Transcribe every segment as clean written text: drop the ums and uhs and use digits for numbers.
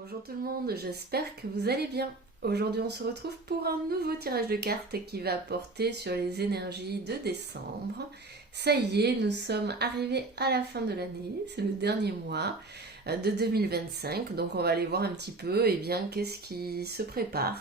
Bonjour tout le monde, j'espère que vous allez bien. Aujourd'hui on se retrouve pour un nouveau tirage de cartes qui va porter sur les énergies de décembre. Ça y est, nous sommes arrivés à la fin de l'année, c'est le dernier mois de 2025, donc on va aller voir un petit peu qu'est-ce qui se prépare,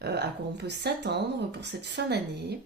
à quoi on peut s'attendre pour cette fin d'année,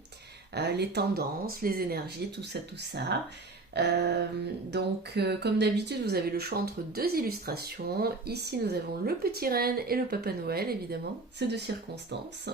les tendances, les énergies, tout ça, tout ça. Comme d'habitude, vous avez le choix entre deux illustrations. Ici, nous avons le petit renne et le Papa Noël, évidemment. C'est de circonstance.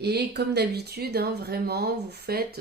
Et comme d'habitude, vraiment, vous faites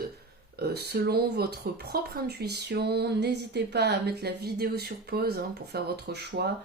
selon votre propre intuition. N'hésitez pas à mettre la vidéo sur pause pour faire votre choix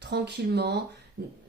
tranquillement.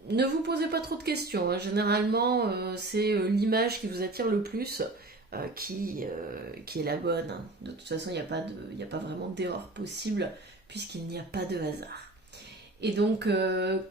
Ne vous posez pas trop de questions. Généralement, c'est l'image qui vous attire le plus. Qui est la bonne. De toute façon, il n'y a pas vraiment d'erreur possible puisqu'il n'y a pas de hasard. Et donc,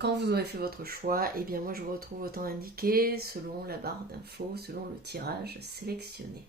quand vous aurez fait votre choix, moi je vous retrouve au temps indiqué selon la barre d'infos, selon le tirage sélectionné.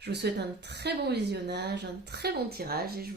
Je vous souhaite un très bon visionnage, un très bon tirage et je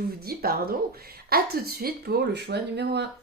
vous dis à tout de suite pour le choix numéro 1.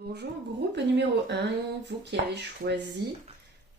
Bonjour groupe numéro 1, vous qui avez choisi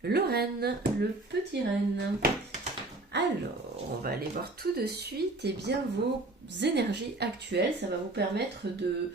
le renne, le petit renne. Alors, on va aller voir tout de suite vos énergies actuelles. Ça va vous permettre de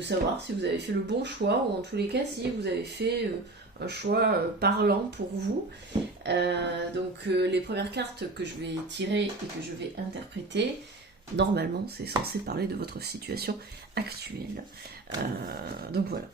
savoir si vous avez fait le bon choix ou en tous les cas si vous avez fait un choix parlant pour vous. Les premières cartes que je vais tirer et que je vais interpréter, normalement c'est censé parler de votre situation actuelle. Donc voilà,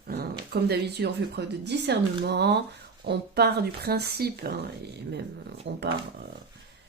comme d'habitude on fait preuve de discernement, on part du principe et même on part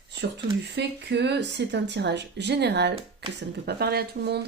surtout du fait que c'est un tirage général, que ça ne peut pas parler à tout le monde,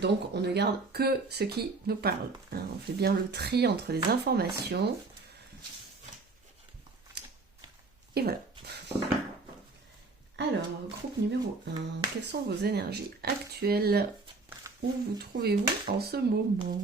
donc on ne garde que ce qui nous parle. On fait bien le tri entre les informations et voilà. Alors, groupe numéro 1, quelles sont vos énergies actuelles? Où vous trouvez-vous en ce moment?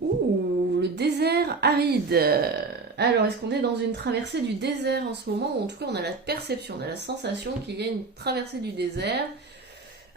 Ouh, le désert aride. Alors, est-ce qu'on est dans une traversée du désert en ce moment? Ou en tout cas, on a la perception, on a la sensation qu'il y a une traversée du désert.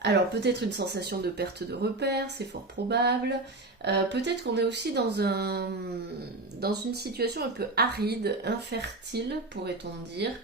Alors, peut-être une sensation de perte de repères, c'est fort probable. Peut-être qu'on est aussi dans une situation un peu aride, infertile, pourrait-on dire.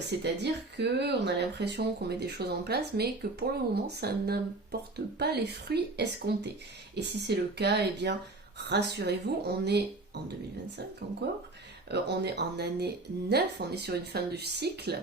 C'est-à-dire qu'on a l'impression qu'on met des choses en place, mais que pour le moment, ça n'apporte pas les fruits escomptés. Et si c'est le cas, rassurez-vous, on est en 2025 encore, on est en année 9, on est sur une fin de cycle.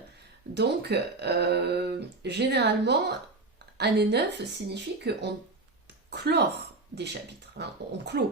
Donc, généralement, année 9 signifie qu'on clore des chapitres. On clôt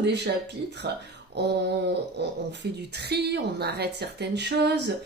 des chapitres. On fait du tri, on arrête certaines choses.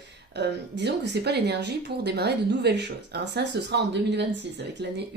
Disons que c'est pas l'énergie pour démarrer de nouvelles choses. Ça, ce sera en 2026, avec l'année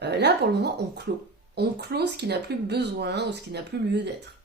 1. Là, pour le moment, on clôt. On clôt ce qui n'a plus besoin ou ce qui n'a plus lieu d'être.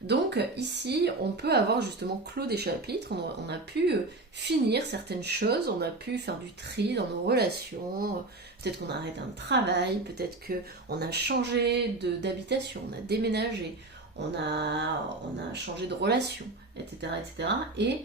Donc ici, on peut avoir justement clos des chapitres, on a pu finir certaines choses, on a pu faire du tri dans nos relations, peut-être qu'on arrête un travail, peut-être qu'on a changé d'habitation, on a déménagé, on a changé de relation, etc. etc. Et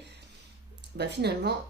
finalement,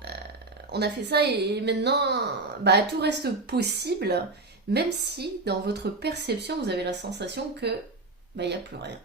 on a fait ça et maintenant, tout reste possible, même si dans votre perception, vous avez la sensation que il n'y a plus rien.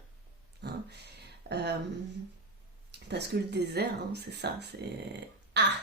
Parce que le désert, c'est ça, c'est... Ah!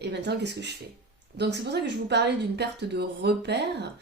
Et maintenant, qu'est-ce que je fais? Donc c'est pour ça que je vous parlais d'une perte de repères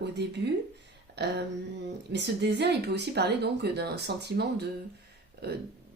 au début. Mais ce désert, il peut aussi parler donc d'un sentiment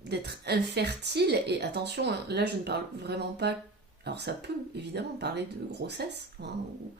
d'être infertile. Et attention, là je ne parle vraiment pas... Alors ça peut évidemment parler de grossesse, où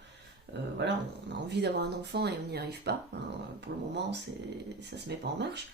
voilà, on a envie d'avoir un enfant et on n'y arrive pas. Pour le moment, ça se met pas en marche.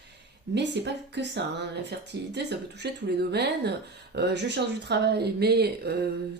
Mais c'est pas que ça, l'infertilité, ça peut toucher tous les domaines. Je cherche du travail, mais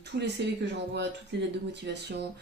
tous les CV que j'envoie, toutes les lettres de motivation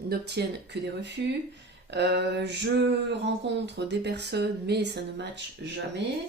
n'obtiennent que des refus. Je rencontre des personnes, mais ça ne matche jamais.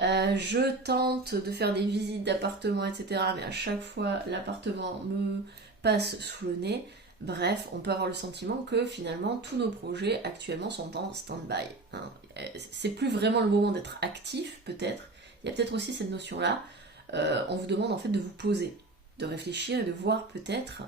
Je tente de faire des visites d'appartements, etc. Mais à chaque fois, l'appartement me passe sous le nez. Bref, on peut avoir le sentiment que finalement tous nos projets actuellement sont en stand-by. C'est plus vraiment le moment d'être actif, peut-être. Il y a peut-être aussi cette notion-là. On vous demande en fait de vous poser. de réfléchir et de voir peut-être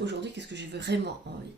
aujourd'hui qu'est-ce que j'ai vraiment envie.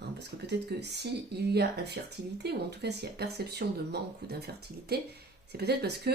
Hein, parce que peut-être que s'il y a infertilité, ou en tout cas s'il y a perception de manque ou d'infertilité, c'est peut-être parce que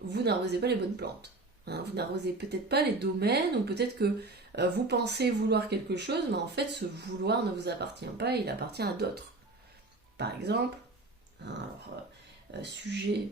vous n'arrosez pas les bonnes plantes. Hein, vous n'arrosez peut-être pas les domaines, ou peut-être que vous pensez vouloir quelque chose, mais en fait ce vouloir ne vous appartient pas, il appartient à d'autres. Par exemple, sujet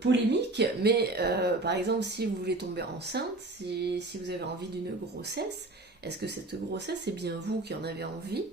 polémique, mais par exemple si vous voulez tomber enceinte, si vous avez envie d'une grossesse, est-ce que cette grossesse c'est bien vous qui en avez envie,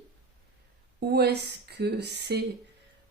ou est-ce que c'est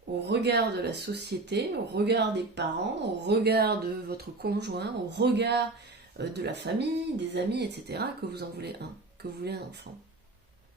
au regard de la société, au regard des parents, au regard de votre conjoint, au regard de la famille, des amis, etc., que vous en voulez un, que vous voulez un enfant?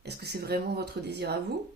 Est-ce que c'est vraiment votre désir à vous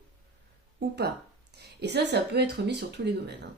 ou pas? Et ça peut être mis sur tous les domaines. Hein.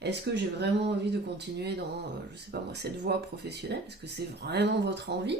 Est-ce que j'ai vraiment envie de continuer dans, je sais pas moi, cette voie professionnelle? Est-ce que c'est vraiment votre envie?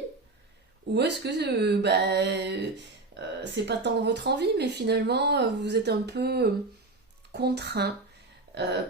Ou est-ce que c'est pas tant votre envie, mais finalement vous êtes un peu contraint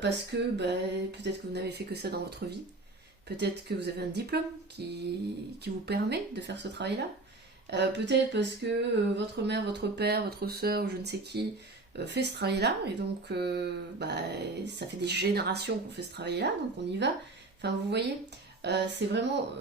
parce que peut-être que vous n'avez fait que ça dans votre vie, peut-être que vous avez un diplôme qui vous permet de faire ce travail-là, peut-être parce que votre mère, votre père, votre soeur ou je ne sais qui fait ce travail-là, et donc ça fait des générations qu'on fait ce travail-là, donc on y va. Enfin, vous voyez, c'est vraiment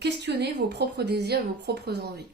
questionner vos propres désirs, vos propres envies.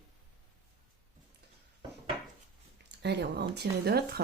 Allez, on va en tirer d'autres.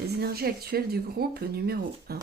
Les énergies actuelles du groupe numéro 1.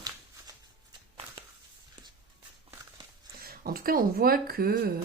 En tout cas, on voit que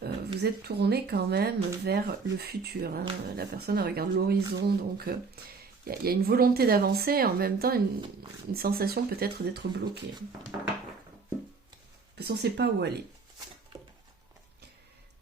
vous êtes tourné quand même vers le futur. Hein. La personne regarde l'horizon, donc il y a une volonté d'avancer et en même temps une sensation peut-être d'être bloqué. Parce qu'on ne sait pas où aller.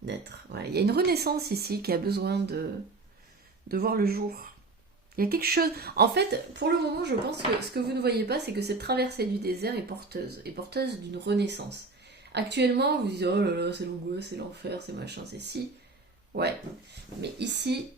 D'être. Ouais. Il y a une renaissance ici qui a besoin de voir le jour. Il y a quelque chose... En fait, pour le moment, je pense que ce que vous ne voyez pas, c'est que cette traversée du désert est porteuse d'une renaissance. Actuellement, vous dites, oh là là, c'est l'angoisse, c'est l'enfer, c'est machin, c'est si. Ouais. Mais ici,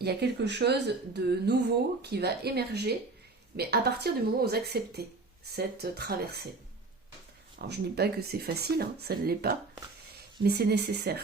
il y a quelque chose de nouveau qui va émerger, mais à partir du moment où vous acceptez cette traversée. Alors, je ne dis pas que c'est facile, hein, ça ne l'est pas, mais c'est nécessaire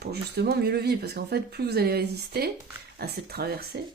pour justement mieux le vivre, parce qu'en fait, plus vous allez résister à cette traversée,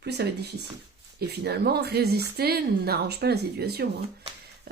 plus ça va être difficile. Et finalement, résister n'arrange pas la situation. Hein.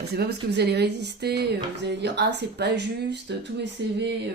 C'est pas parce que vous allez résister, vous allez dire « Ah, c'est pas juste, tous mes CV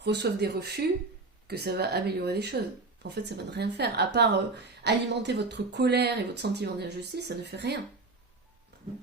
reçoivent des refus », que ça va améliorer les choses. En fait, ça va ne rien faire. À part alimenter votre colère et votre sentiment d'injustice, ça ne fait rien. Donc,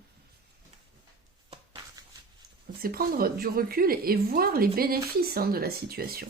c'est prendre du recul et voir les bénéfices de la situation.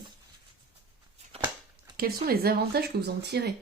Quels sont les avantages que vous en tirez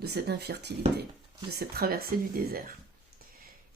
de cette infertilité, de cette traversée du désert?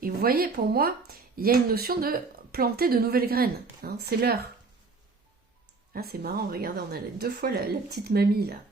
Et vous voyez, pour moi, il y a une notion de planter de nouvelles graines. Hein, c'est l'heure. Ah, c'est marrant, regardez, on a deux fois la petite mamie là.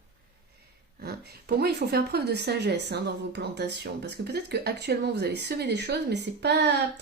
Hein, pour moi, il faut faire preuve de sagesse dans vos plantations. Parce que peut-être qu'actuellement, vous avez semé des choses, mais c'est pas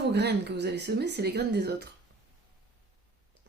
vos graines que vous avez semées, c'est les graines des autres.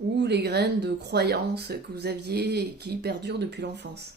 Ou les graines de croyances que vous aviez et qui perdurent depuis l'enfance.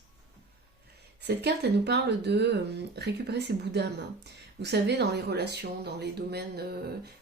Cette carte, elle nous parle de récupérer ses bouts d'âme. Vous savez, dans les relations, dans les domaines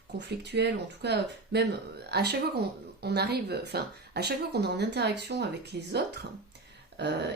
conflictuels, en tout cas, même à chaque fois qu'on arrive, enfin, à chaque fois qu'on est en interaction avec les autres,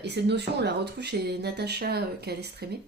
et cette notion, on la retrouve chez Natacha Calestrémé,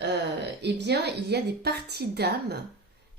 eh bien, il y a des parties d'âme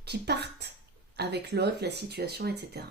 qui partent avec l'autre, la situation, etc.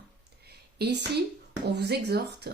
Et ici, on vous exhorte,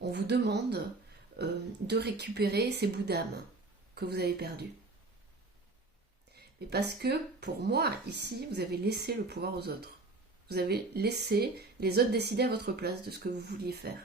on vous demande de récupérer ces bouts d'âme que vous avez perdus. Mais parce que, pour moi, ici, vous avez laissé le pouvoir aux autres. Vous avez laissé les autres décider à votre place de ce que vous vouliez faire.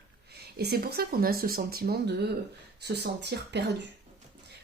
Et c'est pour ça qu'on a ce sentiment de se sentir perdu.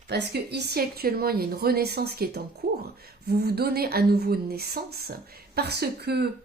Parce que ici, actuellement, il y a une renaissance qui est en cours. Vous vous donnez à nouveau naissance parce que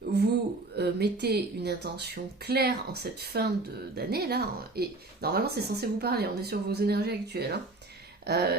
vous mettez une intention claire en cette fin d'année, là, et normalement, c'est censé vous parler. On est sur vos énergies actuelles, hein.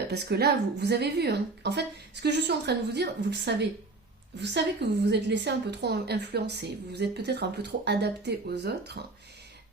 Parce que là, vous avez vu, hein. En fait, ce que je suis en train de vous dire, vous le savez. Vous savez que vous vous êtes laissé un peu trop influencer, vous vous êtes peut-être un peu trop adapté aux autres,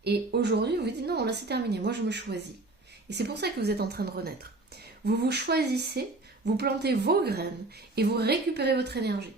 et aujourd'hui, vous vous dites non, là c'est terminé, moi je me choisis. Et c'est pour ça que vous êtes en train de renaître. Vous vous choisissez, vous plantez vos graines, et vous récupérez votre énergie.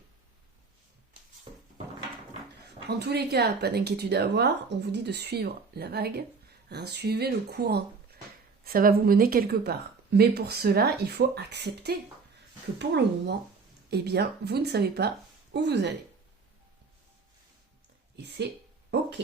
En tous les cas, pas d'inquiétude à avoir, on vous dit de suivre la vague, hein, suivez le courant. Ça va vous mener quelque part. Mais pour cela, il faut accepter que pour le moment, eh bien, vous ne savez pas où vous allez. Et c'est ok.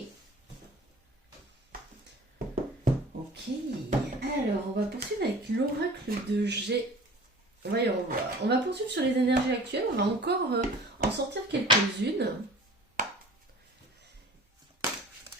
Ok. Alors, on va poursuivre avec l'oracle de G. Voyons voir. On va poursuivre sur les énergies actuelles. On va encore en sortir quelques-unes.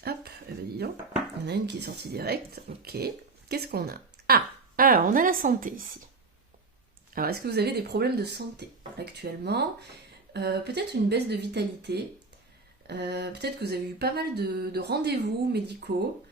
Hop, dis donc. Il y en a une qui est sortie direct. Ok. Qu'est-ce qu'on a? Ah, alors on a la santé ici. Alors, est-ce que vous avez des problèmes de santé actuellement? Peut-être une baisse de vitalité. Peut-être que vous avez eu pas mal de rendez-vous médicaux.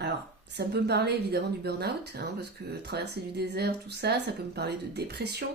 Alors, ça peut me parler évidemment du burn-out, hein, parce que traverser du désert, tout ça, ça peut me parler de dépression.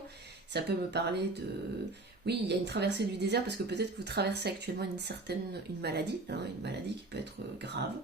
Ça peut me parler de... Oui, il y a une traversée du désert parce que peut-être que vous traversez actuellement une maladie, hein, une maladie qui peut être grave.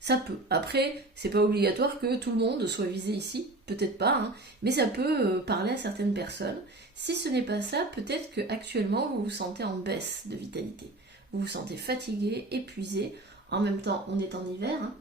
Ça peut. Après, c'est pas obligatoire que tout le monde soit visé ici, peut-être pas, hein, mais ça peut parler à certaines personnes. Si ce n'est pas ça, peut-être que actuellement vous vous sentez en baisse de vitalité. Vous vous sentez fatigué, épuisé. En même temps, on est en hiver, hein.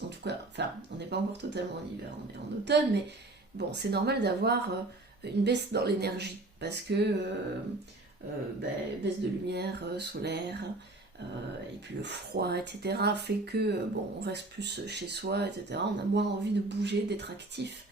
En tout cas, enfin, on n'est pas encore totalement en hiver, on est en automne, mais bon, c'est normal d'avoir une baisse dans l'énergie parce que baisse de lumière solaire. Et puis le froid, etc., fait que bon, on reste plus chez soi, etc. On a moins envie de bouger, d'être actif.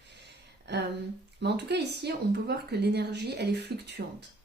Mais en tout cas, ici, on peut voir que l'énergie, elle est fluctuante.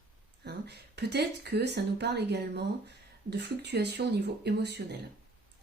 Hein. Peut-être que ça nous parle également de fluctuations au niveau émotionnel.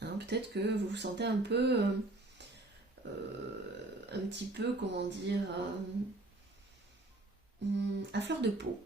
Hein. Peut-être que vous vous sentez un peu, un petit peu, comment dire, à fleur de peau.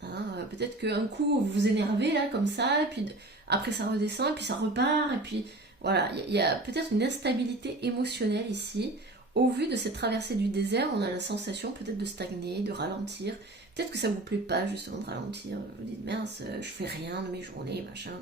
Hein, peut-être qu'un coup vous vous énervez là comme ça, et puis après ça redescend, et puis ça repart, et puis voilà, il y a peut-être une instabilité émotionnelle ici. Au vu de cette traversée du désert, on a la sensation peut-être de stagner, de ralentir. Peut-être que ça vous plaît pas justement de ralentir. Vous dites mince, je fais rien de mes journées, machin,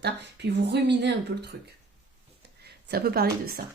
ta. Puis vous ruminez un peu le truc. Ça peut parler de ça.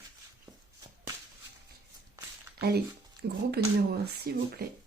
Allez, groupe numéro 1, s'il vous plaît.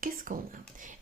Qu'est-ce qu'on a?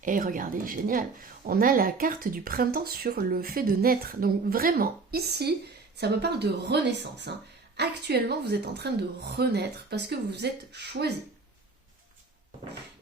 Et regardez, génial. On a la carte du printemps sur le fait de naître. Donc vraiment, ici, ça me parle de renaissance. Hein. Actuellement, vous êtes en train de renaître parce que vous vous êtes choisi.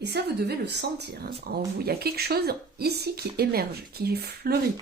Et ça, vous devez le sentir hein, en vous. Il y a quelque chose ici qui émerge, qui fleurit.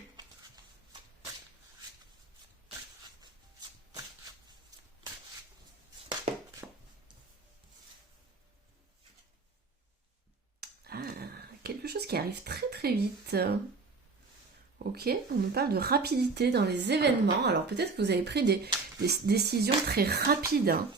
Quelque chose qui arrive très très vite. Ok, on nous parle de rapidité dans les événements. Alors peut-être que vous avez pris des décisions très rapides. Hein.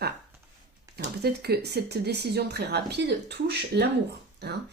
Ah, alors peut-être que cette décision très rapide touche l'amour. Hein.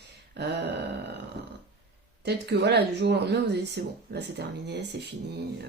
Peut-être que voilà, du jour au lendemain, vous avez dit c'est bon, là c'est terminé, c'est fini,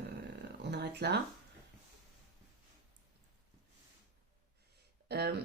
on arrête là.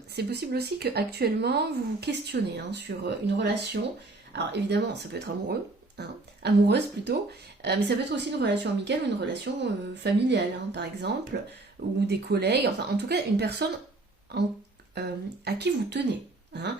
C'est possible aussi qu'actuellement vous vous questionnez hein, sur une relation. Alors évidemment, ça peut être amoureux, hein, amoureuse plutôt, mais ça peut être aussi une relation amicale ou une relation familiale, hein, par exemple, ou des collègues, enfin en tout cas une personne à qui vous tenez. Hein.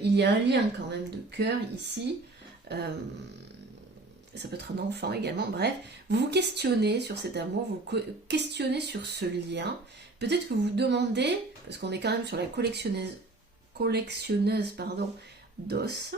Il y a un lien quand même de cœur ici. Ça peut être un enfant également, bref, vous vous questionnez sur cet amour, vous questionnez sur ce lien. Peut-être que vous vous demandez, parce qu'on est quand même sur la collectionneuse d'os,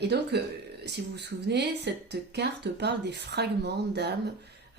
et donc, si vous vous souvenez, cette carte parle des fragments d'âme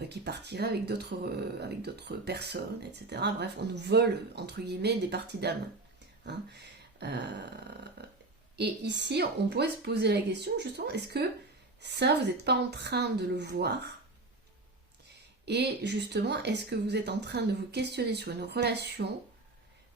qui partiraient avec d'autres personnes, etc. Bref, on nous vole, entre guillemets, des parties d'âme. Hein. Et ici, on pourrait se poser la question, justement, est-ce que ça, vous n'êtes pas en train de le voir ? Et justement, est-ce que vous êtes en train de vous questionner sur une relation,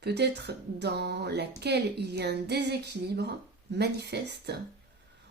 peut-être dans laquelle il y a un déséquilibre manifeste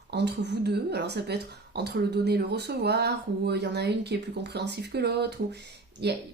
entre vous deux? Alors ça peut être entre le donner et le recevoir, ou il y en a une qui est plus compréhensive que l'autre.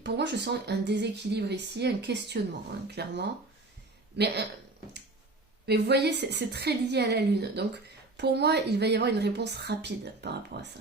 Pour moi, je sens un déséquilibre ici, un questionnement, hein, clairement. Mais vous voyez, c'est très lié à la Lune. Donc pour moi, il va y avoir une réponse rapide par rapport à ça.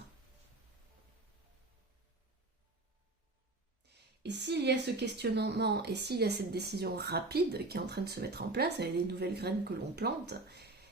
Et s'il y a ce questionnement et s'il y a cette décision rapide qui est en train de se mettre en place avec les nouvelles graines que l'on plante,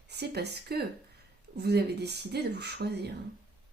c'est parce que vous avez décidé de vous choisir.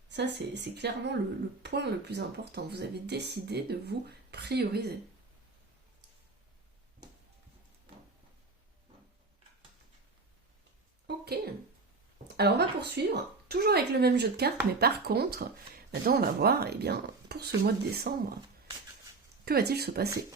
Ça, c'est clairement le point le plus important. Vous avez décidé de vous prioriser. Ok. Alors on va poursuivre, toujours avec le même jeu de cartes, mais par contre, maintenant on va voir, eh bien, pour ce mois de décembre, que va-t-il se passer?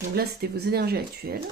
Donc là, c'était vos énergies actuelles.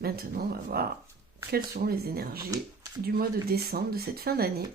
Maintenant, on va voir quelles sont les énergies du mois de décembre, de cette fin d'année.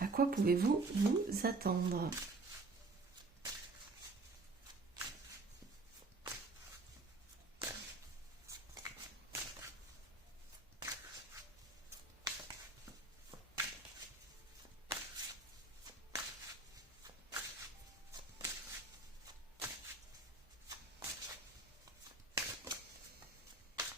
À quoi pouvez-vous vous attendre?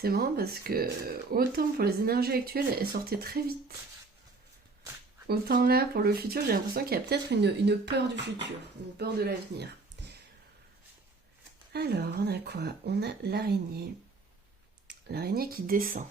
C'est marrant parce que autant pour les énergies actuelles, elles sortaient très vite. Autant là, pour le futur, j'ai l'impression qu'il y a peut-être une peur du futur, une peur de l'avenir. Alors, on a quoi? On a l'araignée. L'araignée qui descend.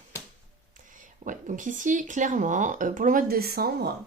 Ouais, donc ici, clairement, pour le mois de décembre,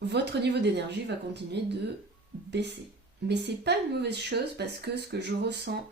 votre niveau d'énergie va continuer de baisser. Mais c'est pas une mauvaise chose parce que ce que je ressens,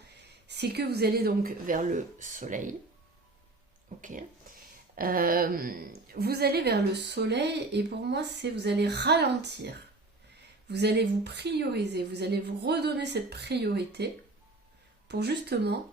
c'est que vous allez donc vers le soleil. Ok. Vous allez vers le soleil et pour moi, c'est vous allez ralentir. Vous allez vous prioriser, vous allez vous redonner cette priorité pour justement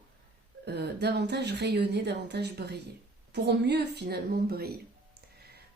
davantage rayonner, davantage briller. Pour mieux finalement briller.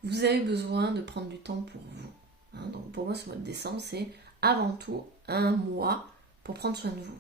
Vous avez besoin de prendre du temps pour vous. Hein, donc pour moi, ce mois de décembre, c'est avant tout un mois pour prendre soin de vous.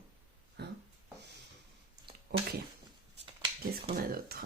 Hein. Ok. Qu'est-ce qu'on a d'autre?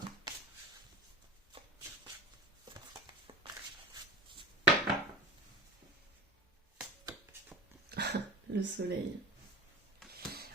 Le soleil.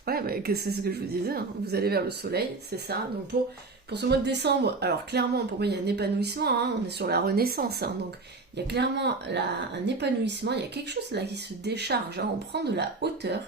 Ouais, bah, c'est ce que je vous disais. Hein. Vous allez vers le soleil, c'est ça. Donc pour ce mois de décembre, alors clairement, pour moi, il y a un épanouissement. Hein. On est sur la renaissance. Hein. Donc il y a clairement là, un épanouissement. Il y a quelque chose là qui se décharge. Hein. On prend de la hauteur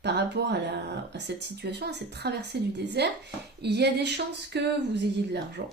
par rapport à cette situation, à cette traversée du désert. Il y a des chances que vous ayez de l'argent.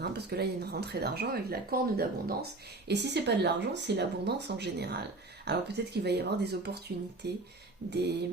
Hein, parce que là, il y a une rentrée d'argent avec la corne d'abondance. Et si c'est pas de l'argent, c'est l'abondance en général. Alors peut-être qu'il va y avoir des opportunités, des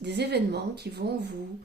événements qui vont vous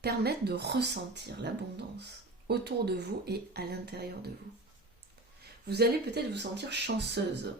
permettre de ressentir l'abondance autour de vous et à l'intérieur de vous. Vous allez peut-être vous sentir chanceuse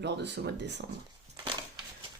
lors de ce mois de décembre.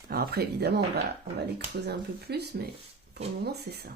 Alors après, évidemment, on va les creuser un peu plus, mais pour le moment, c'est ça.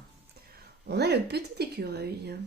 On a le petit écureuil.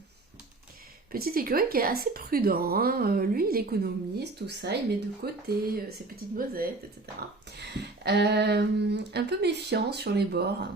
Petit écureuil qui est assez prudent. Hein. Lui, il économise tout ça, il met de côté ses petites noisettes, etc. Un peu méfiant sur les bords.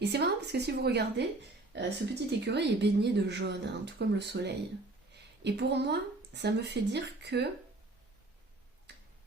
Et c'est marrant parce que si vous regardez, ce petit écureuil est baigné de jaune, hein, tout comme le soleil. Et pour moi, ça me fait dire que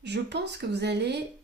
je pense que vous allez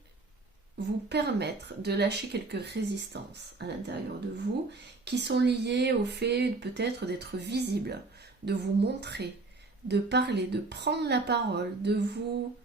vous permettre de lâcher quelques résistances à l'intérieur de vous qui sont liées au fait peut-être d'être visible, de vous montrer, de parler, de prendre la parole, de vous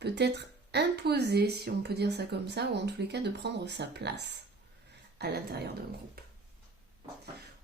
peut-être imposer, si on peut dire ça comme ça, ou en tous les cas de prendre sa place à l'intérieur d'un groupe.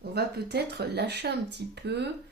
On va peut-être lâcher un petit peu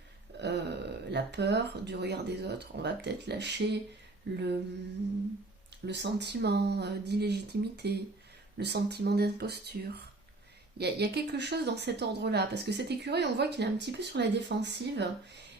la peur du regard des autres, on va peut-être lâcher le sentiment d'illégitimité, le sentiment d'imposture. Il y a quelque chose dans cet ordre-là, parce que cet écureuil, on voit qu'il est un petit peu sur la défensive,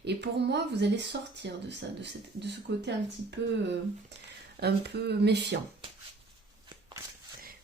et pour moi, vous allez sortir de ça, de ce côté un peu méfiant.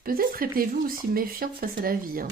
Peut-être répétez-vous aussi méfiant face à la vie, hein.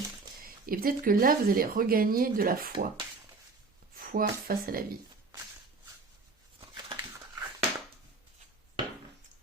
Et peut-être que là, vous allez regagner de la foi. Foi face à la vie.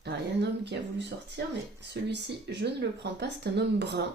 Alors, il y a un homme qui a voulu sortir, mais celui-ci, je ne le prends pas, c'est un homme brun.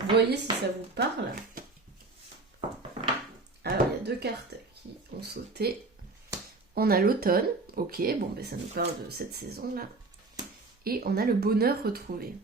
Vous voyez si ça vous parle. Alors, il y a deux cartes qui ont sauté. On a l'automne, ok, bon, ben ça nous parle de cette saison-là. Et on a le bonheur retrouvé.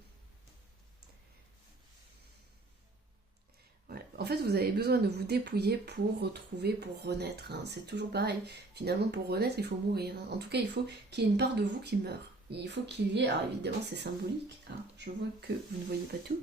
Ouais. En fait, vous avez besoin de vous dépouiller pour retrouver, pour renaître. Hein. C'est toujours pareil. Finalement, pour renaître, il faut mourir. Hein. En tout cas, il faut qu'il y ait une part de vous qui meure. il faut qu'il y ait... Alors évidemment c'est symbolique, je vois que vous ne voyez pas tout.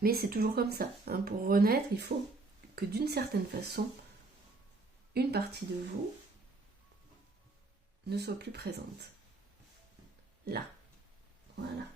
Mais c'est toujours comme ça. Hein. Pour renaître, il faut que d'une certaine façon, une partie de vous ne soit plus présente. Là. Voilà.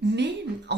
Mais en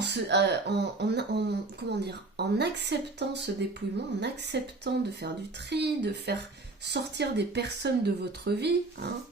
acceptant ce dépouillement, en acceptant de faire du tri, de faire sortir des personnes de votre vie, hein,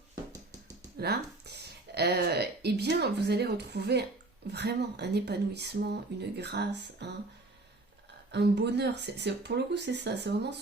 là, eh bien, vous allez retrouver vraiment un épanouissement, une grâce, un bonheur. Pour le coup, c'est ça, c'est vraiment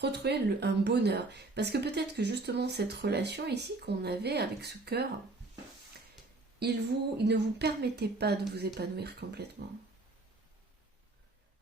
retrouver un bonheur. Parce que peut-être que justement, cette relation ici qu'on avait avec ce cœur, il ne vous permettait pas de vous épanouir complètement.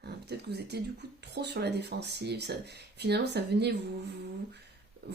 Hein, peut-être que vous étiez du coup trop sur la défensive, finalement ça venait vous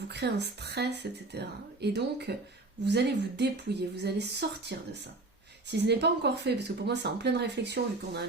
créer un stress, etc. Et donc, vous allez vous dépouiller, vous allez sortir de ça. Si ce n'est pas encore fait, parce que pour moi c'est en pleine réflexion, vu qu'on a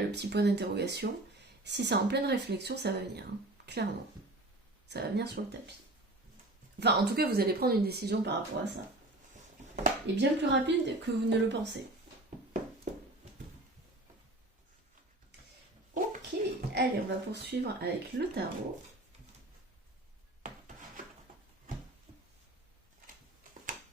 le petit point d'interrogation, si c'est en pleine réflexion, ça va venir, hein, clairement. Ça va venir sur le tapis. Enfin, en tout cas, vous allez prendre une décision par rapport à ça. Et bien plus rapide que vous ne le pensez. Ok, allez, on va poursuivre avec le tarot.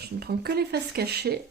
Je ne prends que les faces cachées.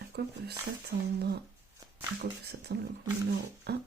À quoi peut s'attendre le gros numéro 1?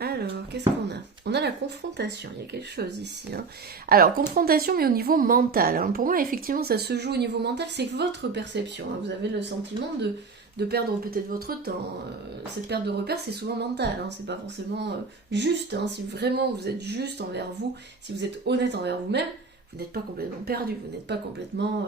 Alors, qu'est-ce qu'on a? On a la confrontation, il y a quelque chose ici. Hein. Alors, confrontation, mais au niveau mental. Hein. Pour moi, effectivement, ça se joue au niveau mental, c'est votre perception. Hein. Vous avez le sentiment de perdre peut-être votre temps. Cette perte de repère, c'est souvent mental. Hein. C'est pas forcément juste. Hein. Si vraiment vous êtes juste envers vous, si vous êtes honnête envers vous-même, vous n'êtes pas complètement perdu, vous n'êtes pas complètement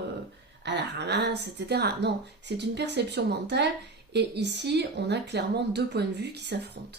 à la ramasse, etc. Non, c'est une perception mentale. Et ici, on a clairement deux points de vue qui s'affrontent.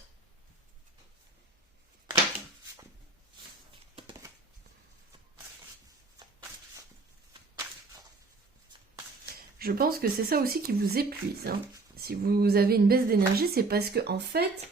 Je pense que c'est ça aussi qui vous épuise. Hein. Si vous avez une baisse d'énergie, c'est parce que en fait,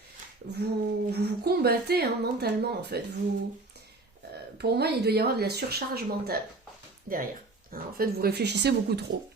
vous combattez hein, mentalement. En fait, pour moi, il doit y avoir de la surcharge mentale derrière. Hein, en fait, vous réfléchissez beaucoup trop.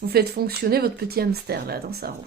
Vous faites fonctionner votre petit hamster là dans sa roue.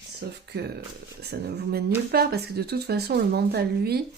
Sauf que ça ne vous mène nulle part parce que de toute façon, le mental, lui,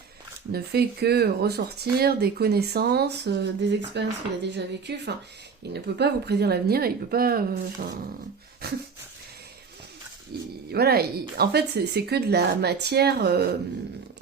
ne fait que ressortir des connaissances, des expériences qu'il a déjà vécues. Enfin, il ne peut pas vous prédire l'avenir, il peut pas... voilà, en fait, c'est que de la matière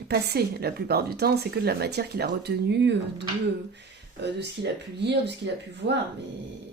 passée, la plupart du temps. C'est que de la matière qu'il a retenue de ce qu'il a pu lire, de ce qu'il a pu voir,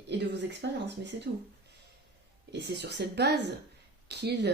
et de vos expériences, mais c'est tout. Et c'est sur cette base qu'il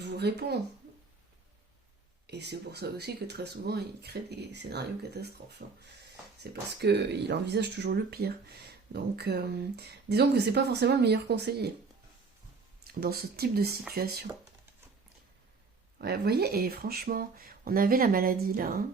vous répond. Et c'est pour ça aussi que très souvent, il crée des scénarios catastrophes. C'est parce qu'il envisage toujours le pire. Donc, disons que c'est pas forcément le meilleur conseiller dans ce type de situation. Ouais, vous voyez, et franchement, on avait la maladie là. Hein.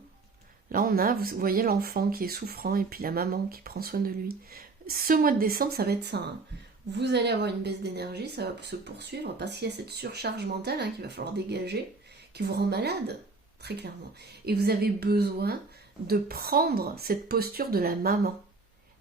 Là, vous voyez l'enfant qui est souffrant et puis la maman qui prend soin de lui. Ce mois de décembre, ça va être ça. Hein. Vous allez avoir une baisse d'énergie, ça va se poursuivre parce qu'il y a cette surcharge mentale hein, qu'il va falloir dégager, qui vous rend malade, très clairement. Et vous avez besoin de prendre cette posture de la maman.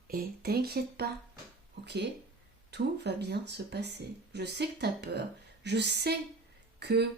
Et t'inquiète pas, ok? Tout va bien se passer. Je sais que t'as peur, je sais que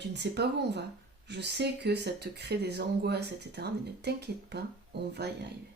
tu ne sais pas où on va, je sais que ça te crée des angoisses, etc. Mais ne t'inquiète pas, on va y arriver.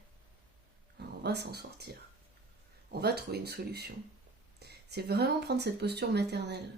Alors, on va s'en sortir. On va trouver une solution. C'est vraiment prendre cette posture maternelle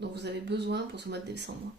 dont vous avez besoin pour ce mois de décembre.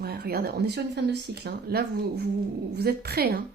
Ouais, regardez, on est sur une fin de cycle. Hein. Là, vous êtes prêts hein,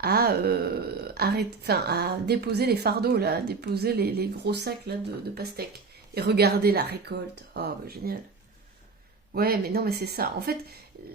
à déposer les fardeaux, là, à déposer les gros sacs là, de pastèques. Et regarder la récolte. Oh, bah, génial. Ouais, mais non, mais c'est ça. En fait,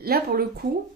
là, pour le coup,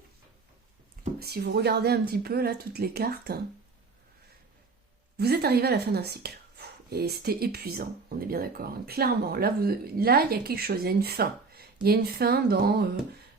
si vous regardez un petit peu là toutes les cartes, vous êtes arrivé à la fin d'un cycle. Et c'était épuisant, on est bien d'accord. Clairement, là, il y a quelque chose, il y a une fin. Il y a une fin dans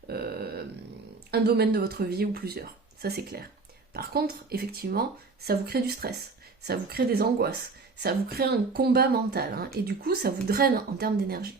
un domaine de votre vie ou plusieurs. Ça, c'est clair. Par contre, effectivement, ça vous crée du stress. Ça vous crée des angoisses. Ça vous crée un combat mental. Hein, et du coup, ça vous draine en termes d'énergie.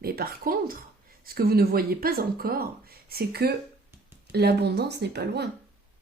Mais par contre, ce que vous ne voyez pas encore, c'est que l'abondance n'est pas loin.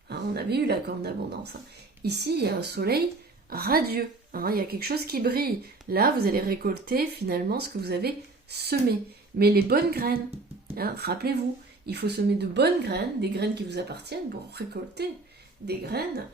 Hein, on avait eu la corne d'abondance. Hein. Ici, il y a un soleil radieux. Hein, il y a quelque chose qui brille. Là, vous allez récolter finalement ce que vous avez semé. Mais les bonnes graines, hein, rappelez-vous, il faut semer de bonnes graines, des graines qui vous appartiennent pour récolter des graines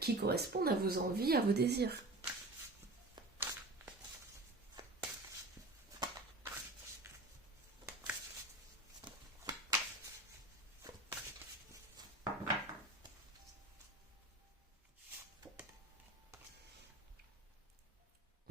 qui correspondent à vos envies, à vos désirs.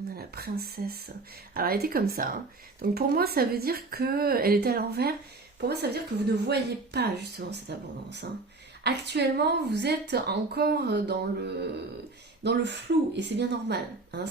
On a la princesse. Alors elle était comme ça. Hein. Donc pour moi ça veut dire que elle était à l'envers. Pour moi ça veut dire que vous ne voyez pas justement cette abondance. Hein. Actuellement vous êtes encore dans le flou et c'est bien normal. Hein.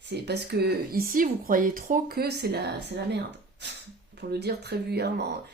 C'est parce que ici vous croyez trop que c'est la merde. Pour le dire très vulgairement.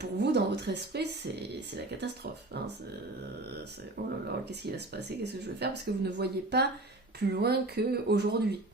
Pour vous, dans votre esprit, c'est la catastrophe. Hein. Oh là là, qu'est-ce qui va se passer? Qu'est-ce que je vais faire? Parce que vous ne voyez pas plus loin qu'aujourd'hui.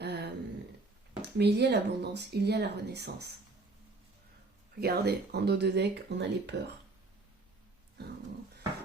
Mais il y a l'abondance, il y a la renaissance. Regardez, en dos de deck, on a les peurs.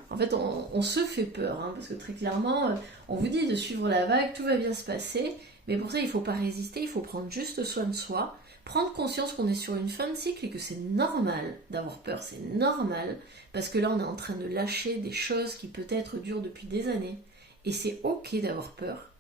En fait, on se fait peur, hein, parce que très clairement, on vous dit de suivre la vague, tout va bien se passer, mais pour ça, il ne faut pas résister, il faut prendre juste soin de soi, prendre conscience qu'on est sur une fin de cycle et que c'est normal d'avoir peur, c'est normal, parce que là, on est en train de lâcher des choses qui peut-être durent depuis des années, et c'est ok d'avoir peur,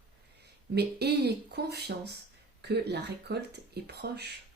mais ayez confiance que la récolte est proche.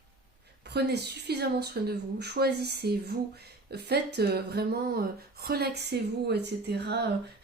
Prenez suffisamment soin de vous, choisissez-vous, faites vraiment, relaxez-vous, etc.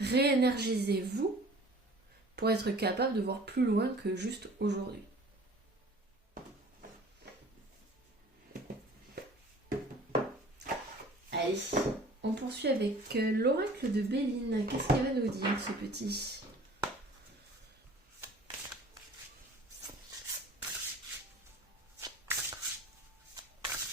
Réénergisez-vous pour être capable de voir plus loin que juste aujourd'hui. Allez, on poursuit avec l'oracle de Béline. Qu'est-ce qu'elle va nous dire, ce petit ?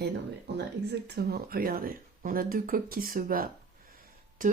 Et non mais on a exactement, regardez, on a deux coqs qui se battent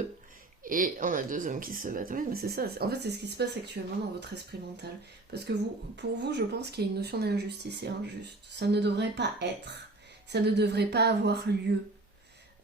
et on a deux hommes qui se battent. Oui, mais c'est ça. En fait, c'est ce qui se passe actuellement dans votre esprit mental. Parce que pour vous, je pense qu'il y a une notion d'injustice et injuste. Ça ne devrait pas être. Ça ne devrait pas avoir lieu.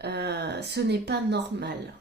Ce n'est pas normal.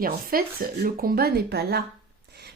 Et en fait, le combat n'est pas là.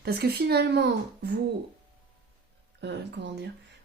Parce que finalement, vous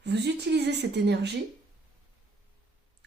utilisez cette énergie,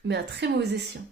mais à très mauvais escient.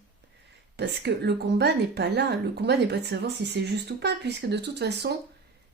Parce que le combat n'est pas là. Le combat n'est pas de savoir si c'est juste ou pas, puisque de toute façon,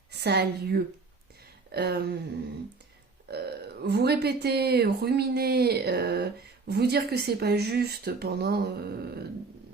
ça a lieu. Vous répétez, ruminez, vous dire que c'est pas juste pendant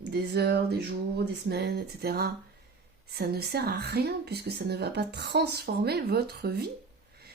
des heures, des jours, des semaines, etc. Ça ne sert à rien, puisque ça ne va pas transformer votre vie.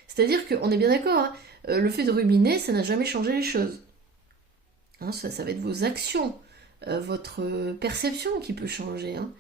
C'est-à-dire qu'on est bien d'accord, hein, le fait de ruminer, ça n'a jamais changé les choses. Hein, ça va être vos actions, votre perception qui peut changer. Hein.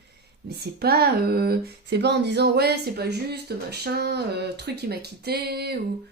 Mais c'est pas en disant ouais, c'est pas juste, machin, truc qui m'a quitté, ou.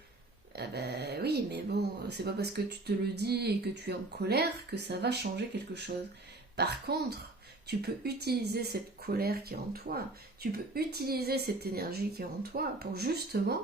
Ah bah oui, mais bon, c'est pas parce que tu te le dis et que tu es en colère que ça va changer quelque chose. Par contre, tu peux utiliser cette colère qui est en toi, tu peux utiliser cette énergie qui est en toi pour justement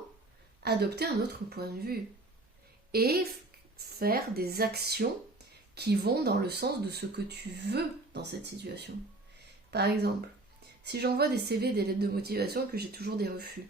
adopter un autre point de vue et faire des actions qui vont dans le sens de ce que tu veux dans cette situation. Par exemple, si j'envoie des CV et des lettres de motivation et que j'ai toujours des refus,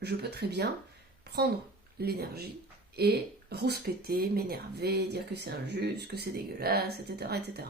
je peux très bien prendre l'énergie et rouspéter, m'énerver, dire que c'est injuste, que c'est dégueulasse, etc., etc.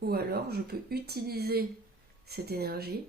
Ou alors, je peux utiliser cette énergie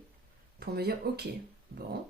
pour me dire, ok, bon,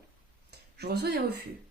je reçois des refus.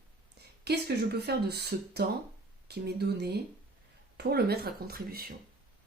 Qu'est-ce que je peux faire de ce temps qui m'est donné pour le mettre à contribution.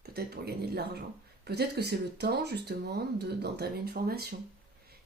Peut-être pour gagner de l'argent. Peut-être que c'est le temps justement d'entamer une formation.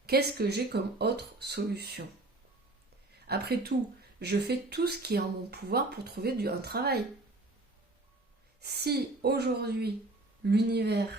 Qu'est-ce que j'ai comme autre solution? Après tout, je fais tout ce qui est en mon pouvoir pour trouver un travail. Si aujourd'hui l'univers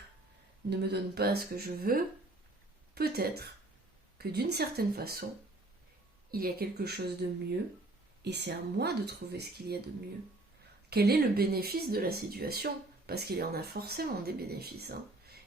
ne me donne pas ce que je veux, peut-être que d'une certaine façon, il y a quelque chose de mieux et c'est à moi de trouver ce qu'il y a de mieux. Quel est le bénéfice de la situation? Parce qu'il y en a forcément des bénéfices.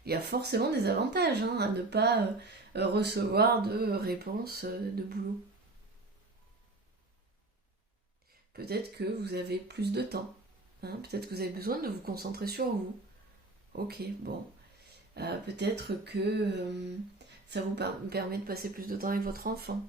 Il y a forcément des avantages à ne pas recevoir de réponse de boulot. Peut-être que vous avez plus de temps. Peut-être que vous avez besoin de vous concentrer sur vous. Ok, bon. Peut-être que ça vous permet de passer plus de temps avec votre enfant.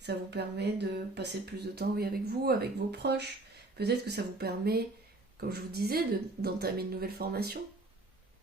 Ça vous permet de passer plus de temps avec vous, avec vos proches. Peut-être que ça vous permet, comme je vous disais, d'entamer une nouvelle formation.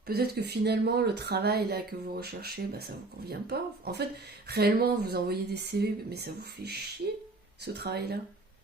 Peut-être que finalement, le travail là que vous recherchez, ça vous convient pas. En fait, réellement, vous envoyez des CV, mais ça vous fait chier, ce travail-là.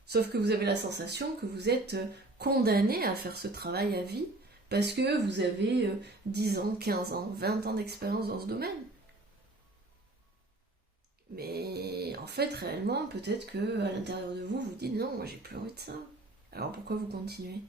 Sauf que vous avez la sensation que vous êtes condamné à faire ce travail à vie parce que vous avez 10 ans, 15 ans, 20 ans d'expérience dans ce domaine. Mais en fait, réellement, peut-être que à l'intérieur de vous, vous dites non, moi j'ai plus envie de ça. Alors pourquoi vous continuez?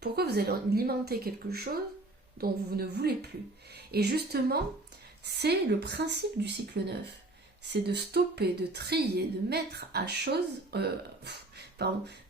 Pourquoi vous allez alimenter quelque chose dont vous ne voulez plus? Et justement, c'est le principe du cycle 9. C'est de stopper, de trier, de mettre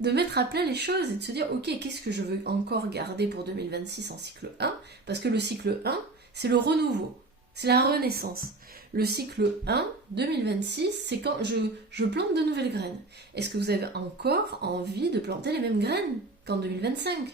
de mettre à plat les choses et de se dire ok, qu'est-ce que je veux encore garder pour 2026 en cycle 1? Parce que le cycle 1, c'est le renouveau, c'est la renaissance. Le cycle 1, 2026, c'est quand je plante de nouvelles graines. Est-ce que vous avez encore envie de planter les mêmes graines qu'en 2025?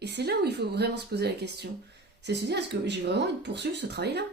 Et c'est là où il faut vraiment se poser la question. C'est se dire, est-ce que j'ai vraiment envie de poursuivre ce travail-là?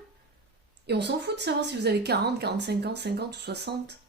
Et on s'en fout de savoir si vous avez 40, 45 ans, 50 ou 60.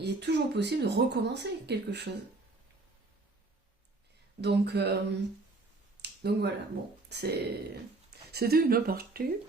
Il est toujours possible de recommencer quelque chose. Donc voilà, bon, c'était une aparté.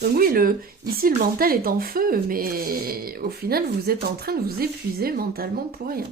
Donc oui, ici le mental est en feu, mais au final vous êtes en train de vous épuiser mentalement pour rien.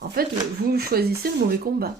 En fait, vous choisissez le mauvais combat.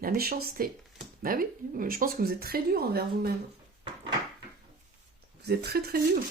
La méchanceté. Bah oui, je pense que vous êtes très dur envers vous-même. Vous êtes très très dur.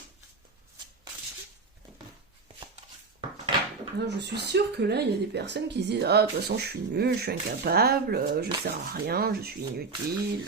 Alors, je suis sûre que là, il y a des personnes qui se disent « Ah, de toute façon, je suis nulle, je suis incapable, je sers à rien, je suis inutile. »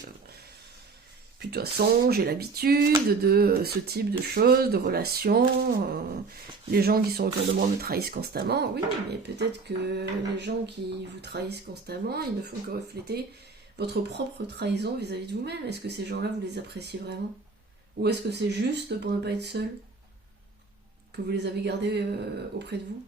Puis de toute façon, j'ai l'habitude de ce type de choses, de relations. Les gens qui sont autour de moi me trahissent constamment. Oui, mais peut-être que les gens qui vous trahissent constamment, ils ne font que refléter votre propre trahison vis-à-vis de vous-même. Est-ce que ces gens-là, vous les appréciez vraiment? Ou est-ce que c'est juste pour ne pas être seul que vous les avez gardés auprès de vous?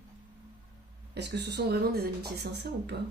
Est-ce que ce sont vraiment des amitiés sincères ou pas?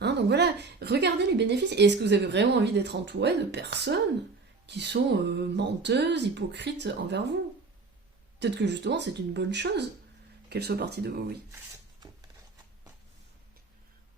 Donc voilà, regardez les bénéfices. Et est-ce que vous avez vraiment envie d'être entouré de personnes qui sont menteuses, hypocrites envers vous? Peut-être que justement c'est une bonne chose qu'elles soient parties de vos vies.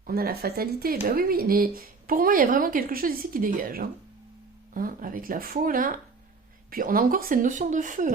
On a la fatalité, bah oui, mais pour moi il y a vraiment quelque chose ici qui dégage. Avec la faux là. Puis on a encore cette notion de feu.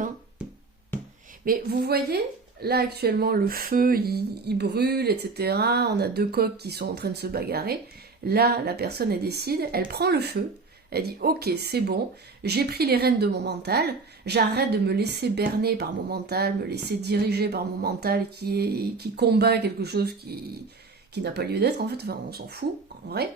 Mais vous voyez, là actuellement le feu il brûle, etc. On a deux coqs qui sont en train de se bagarrer. Là la personne elle décide, elle prend le feu, elle dit ok c'est bon, j'ai pris les rênes de mon mental, j'arrête de me laisser berner par mon mental, me laisser diriger par mon mental qui combat quelque chose qui n'a pas lieu d'être en fait, on s'en fout en vrai.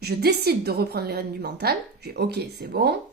Je décide de reprendre les rênes du mental, je dis ok c'est bon,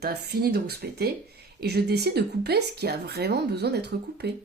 t'as fini de rouspéter, et je décide de couper ce qui a vraiment besoin d'être coupé.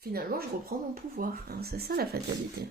Finalement, je reprends mon pouvoir. C'est ça la fatalité.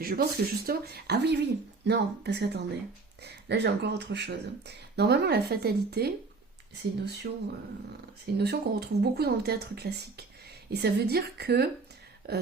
Et je pense que justement... Ah oui, non, parce qu'attendez. Là, j'ai encore autre chose. Normalement, la fatalité, c'est une notion qu'on retrouve beaucoup dans le théâtre classique. Et ça veut dire que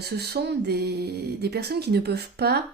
ce sont des personnes qui ne peuvent pas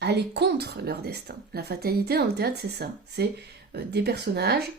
aller contre leur destin. La fatalité dans le théâtre, c'est ça. C'est des personnages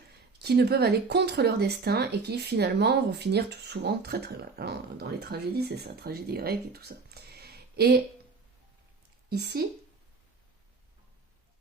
qui ne peuvent aller contre leur destin et qui finalement vont finir tout souvent très très mal. Dans les tragédies, c'est ça, tragédie grecque et tout ça. Et ici,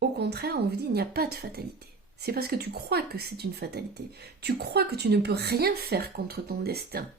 au contraire, on vous dit il n'y a pas de fatalité. C'est parce que tu crois que c'est une fatalité. Tu crois que tu ne peux rien faire contre ton destin.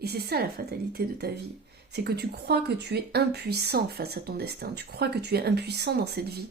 Et c'est ça la fatalité de ta vie. C'est que tu crois que tu es impuissant face à ton destin. Tu crois que tu es impuissant dans cette vie.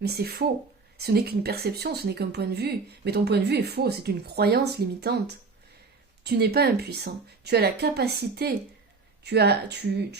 Mais c'est faux. Ce n'est qu'une perception, ce n'est qu'un point de vue. Mais ton point de vue est faux, c'est une croyance limitante. Tu n'es pas impuissant. Tu as la capacité, tu as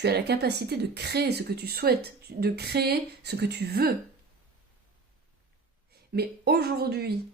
la capacité de créer ce que tu souhaites, de créer ce que tu veux. Mais aujourd'hui,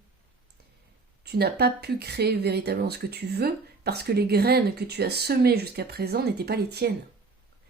tu n'as pas pu créer véritablement ce que tu veux parce que les graines que tu as semées jusqu'à présent n'étaient pas les tiennes.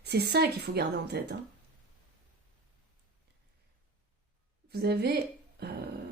C'est ça qu'il faut garder en tête. Hein. Vous avez...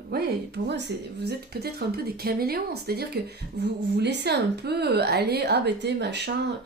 ouais, pour moi, vous êtes peut-être un peu des caméléons. C'est-à-dire que vous laissez un peu aller, ah ben t'es machin,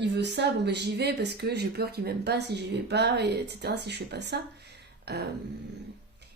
il veut ça, bon ben j'y vais parce que j'ai peur qu'il m'aime pas si j'y vais pas, et etc. si je fais pas ça.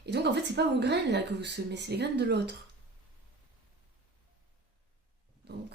Et donc en fait, c'est pas vos graines là que vous semez, c'est les graines de l'autre. Donc,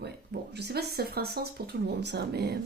ouais. Bon, je sais pas si ça fera sens pour tout le monde, ça, mais...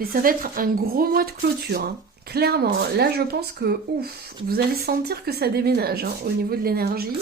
Mais ça va être un gros mois de clôture, hein. Clairement. Là, je pense que, ouf, vous allez sentir que ça déménage, hein, au niveau de l'énergie.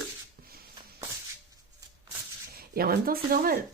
Et en même temps, c'est normal.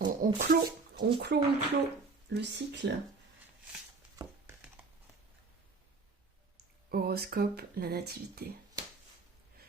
On clôt le cycle. Horoscope, la nativité.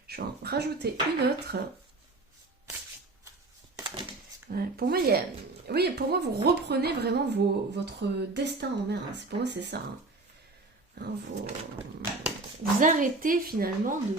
Je vais en rajouter une autre. Ouais, pour moi, oui, pour moi, vous reprenez vraiment votre destin en main. Hein. Pour moi, c'est ça. Hein. Hein, vous arrêtez finalement de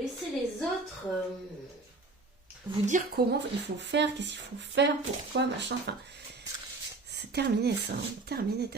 laisser les autres vous dire comment il faut faire, qu'est-ce qu'il faut faire, pourquoi, machin. Enfin, c'est terminé ça. Hein. Terminé.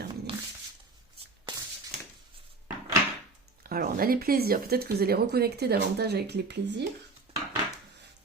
Alors, on a les plaisirs. Peut-être que vous allez reconnecter davantage avec les plaisirs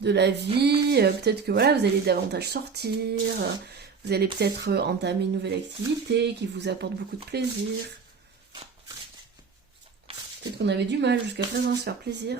de la vie. Peut-être que voilà, vous allez davantage sortir. Vous allez peut-être entamer une nouvelle activité qui vous apporte beaucoup de plaisir. Peut-être qu'on avait du mal jusqu'à présent à se faire plaisir.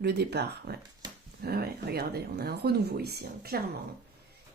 Le départ, ouais. Ouais, regardez, on a un renouveau ici, hein, clairement.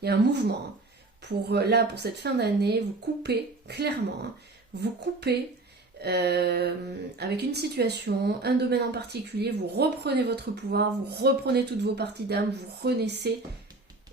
Il y a un mouvement. Hein. Pour cette fin d'année, vous coupez, clairement. Hein, vous coupez avec une situation, un domaine en particulier, vous reprenez votre pouvoir, vous reprenez toutes vos parties d'âme, vous renaissez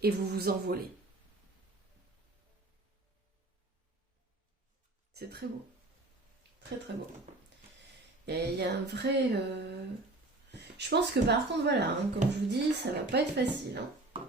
et vous vous envolez. C'est très beau. Très très beau. Et il y a un vrai... Je pense que par contre, voilà, hein, comme je vous dis, ça va pas être facile. Hein.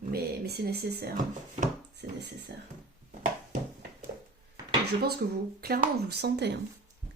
Mais c'est nécessaire. Hein. C'est nécessaire. Je pense que vous, clairement, vous le sentez. Hein,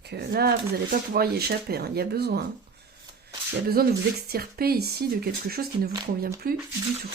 que là, vous n'allez pas pouvoir y échapper. Hein, il y a besoin. Hein. Il y a besoin de vous extirper ici de quelque chose qui ne vous convient plus du tout.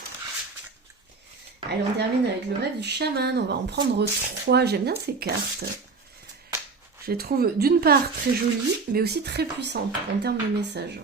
Allez, on termine avec le rêve du chaman. On va en prendre 3. J'aime bien ces cartes. Je les trouve d'une part très jolies, mais aussi très puissantes en termes de message.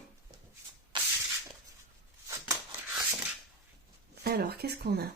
Alors, qu'est-ce qu'on a ?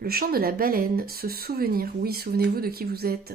Le chant de la baleine, se souvenir. Oui, souvenez-vous de qui vous êtes.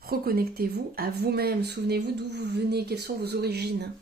Reconnectez-vous à vous-même. Souvenez-vous d'où vous venez, quelles sont vos origines.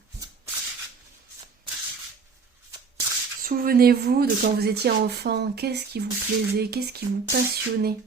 Souvenez-vous de quand vous étiez enfant. Qu'est-ce qui vous plaisait, qu'est-ce qui vous passionnait.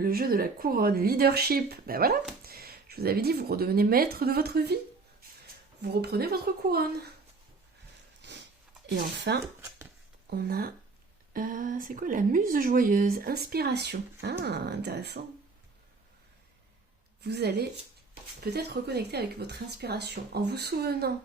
Le jeu de la couronne, leadership, ben voilà, je vous avais dit, vous redevenez maître de votre vie. Vous reprenez votre couronne. Et enfin, on a, c'est quoi, la muse joyeuse, inspiration. Ah, intéressant. Vous allez peut-être reconnecter avec votre inspiration en vous souvenant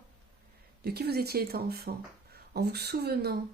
de qui vous étiez étant enfant, en vous souvenant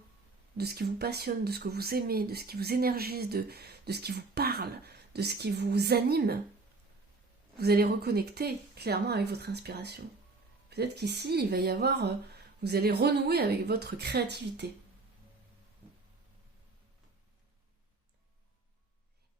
de ce qui vous passionne, de ce que vous aimez, de ce qui vous énergise, de ce qui vous parle, de ce qui vous anime, vous allez reconnecter clairement avec votre inspiration. Peut-être qu'ici, il va y avoir... vous allez renouer avec votre créativité.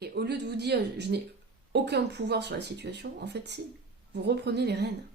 Et au lieu de vous dire, je n'ai aucun pouvoir sur la situation, en fait, si. Vous reprenez les rênes.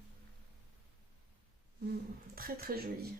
Très très joli.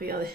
Regardez,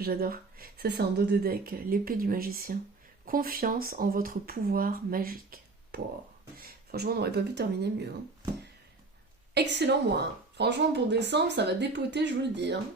j'adore. Ça, c'est un dos de deck, l'épée du magicien. Confiance en votre pouvoir magique. Pouah. Franchement, on n'aurait pas pu terminer mieux. Hein. Excellent mois. Hein. Franchement, pour décembre, ça va dépoter, je vous le dis. Hein.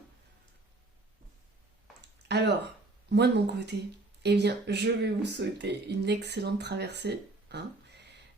Alors, moi de mon côté, eh bien, je vais vous souhaiter une excellente traversée. Hein.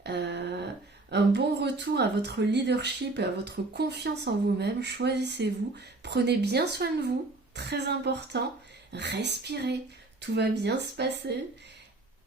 Un bon retour à votre leadership et à votre confiance en vous-même. Choisissez-vous. Prenez bien soin de vous. Très important. Respirez. Tout va bien se passer.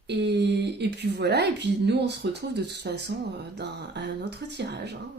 Et puis voilà. Et puis nous, on se retrouve de toute façon à un autre tirage. Hein.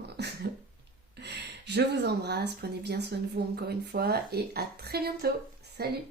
Je vous embrasse. Prenez bien soin de vous encore une fois. Et à très bientôt. Salut!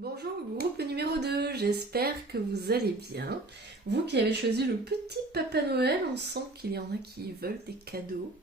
Bonjour groupe numéro 2, j'espère que vous allez bien. Vous qui avez choisi le petit Papa Noël, on sent qu'il y en a qui veulent des cadeaux.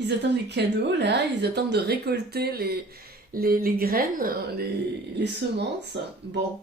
Ils attendent les cadeaux là, ils attendent de récolter les graines, les semences. Bon,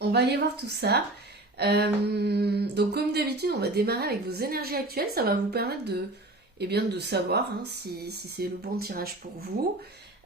on va aller voir tout ça. Donc comme d'habitude, on va démarrer avec vos énergies actuelles. Ça va vous permettre de savoir hein, si c'est le bon tirage pour vous.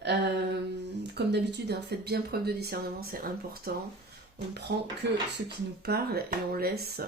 Comme d'habitude, hein, faites bien preuve de discernement, c'est important. On ne prend que ce qui nous parle et on laisse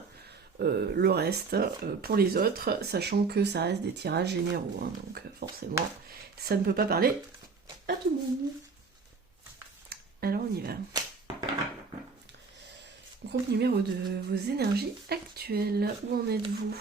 le reste pour les autres, sachant que ça reste des tirages généraux. Hein, donc forcément, ça ne peut pas parler à tout le monde. Alors on y va. Groupe numéro 2, vos énergies actuelles. Où en êtes-vous ?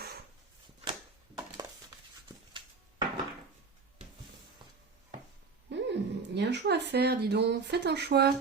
Il y a un choix à faire, dis donc. Faites un choix.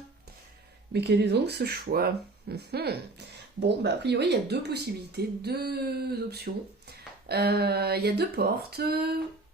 Mais quel est donc ce choix ? Bon, a priori, il y a deux possibilités, deux options. Il y a deux portes.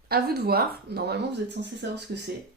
À vous de voir. Normalement, vous êtes censé savoir ce que c'est.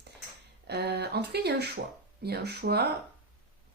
En tout cas, il y a un choix. Il y a un choix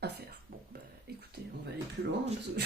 à faire. Bon, écoutez, on va aller plus loin. Parce que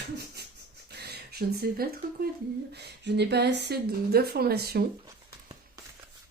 je ne sais pas trop quoi dire. Je n'ai pas assez d'informations.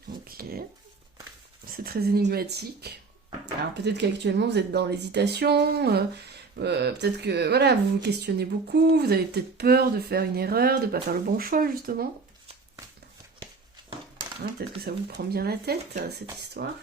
Ok. C'est très énigmatique. Alors peut-être qu'actuellement vous êtes dans l'hésitation, peut-être que voilà, vous vous questionnez beaucoup, vous avez peut-être peur de faire une erreur, de ne pas faire le bon choix justement. Hein, peut-être que ça vous prend bien la tête, cette histoire.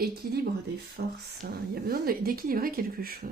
Équilibre des forces. Hein. Il y a besoin d'équilibrer quelque chose.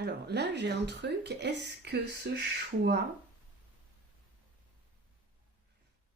Alors là, j'ai un truc. Est-ce que ce choix...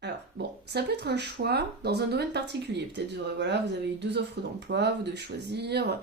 Alors, bon, ça peut être un choix dans un domaine particulier. Peut-être, voilà, vous avez eu deux offres d'emploi, vous devez choisir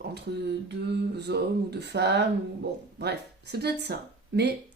entre deux hommes ou deux femmes, ou bon, bref, c'est peut-être ça. Mais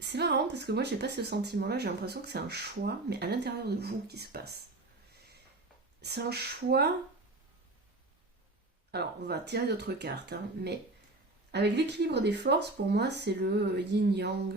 c'est marrant parce que moi, j'ai pas ce sentiment-là, j'ai l'impression que c'est un choix, mais à l'intérieur de vous qui se passe. C'est un choix... Alors, on va tirer d'autres cartes, hein, mais avec l'équilibre des forces, pour moi, c'est le yin-yang,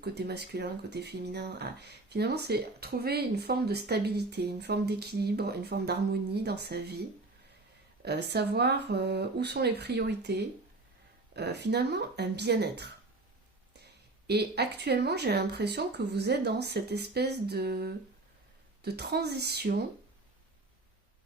côté masculin, côté féminin. Ah, finalement, c'est trouver une forme de stabilité, une forme d'équilibre, une forme d'harmonie dans sa vie. Savoir où sont les priorités. Finalement, un bien-être. Et actuellement, j'ai l'impression que vous êtes dans cette espèce de transition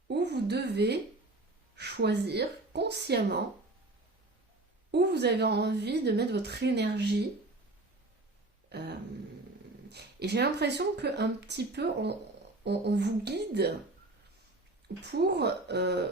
où vous devez choisir consciemment où vous avez envie de mettre votre énergie. Et j'ai l'impression qu'un petit peu on vous guide pour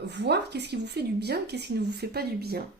voir qu'est-ce qui vous fait du bien, qu'est-ce qui ne vous fait pas du bien.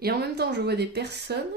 Et en même temps, je vois des personnes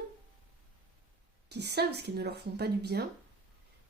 qui savent ce qui ne leur font pas du bien,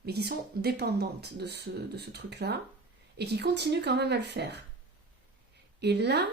mais qui sont dépendantes de ce truc-là, et qui continuent quand même à le faire. Et là,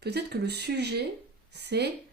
peut-être que le sujet, c'est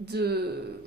de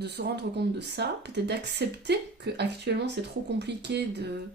se rendre compte de ça, peut-être d'accepter qu'actuellement c'est trop compliqué de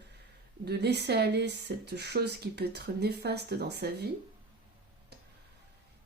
laisser aller cette chose qui peut être néfaste dans sa vie,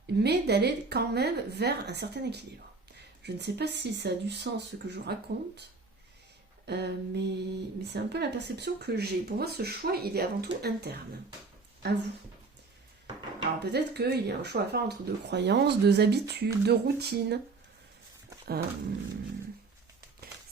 mais d'aller quand même vers un certain équilibre. Je ne sais pas si ça a du sens ce que je raconte, mais c'est un peu la perception que j'ai. Pour moi, ce choix, il est avant tout interne, à vous. Alors peut-être qu'il y a un choix à faire entre deux croyances, deux habitudes, deux routines. C'est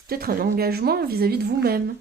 peut-être un engagement vis-à-vis de vous-même.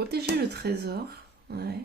Protéger le trésor. Ouais.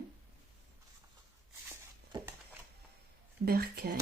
Bercail.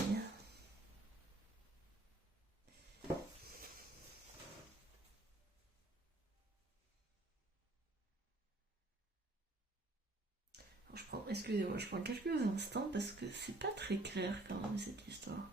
Excusez-moi, je prends quelques instants parce que c'est pas très clair quand même cette histoire.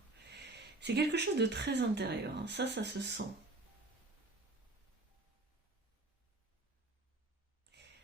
C'est quelque chose de très intérieur, hein. Ça se sent.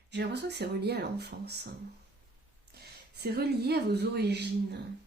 J'ai l'impression que c'est relié à l'enfance. C'est relié à vos origines.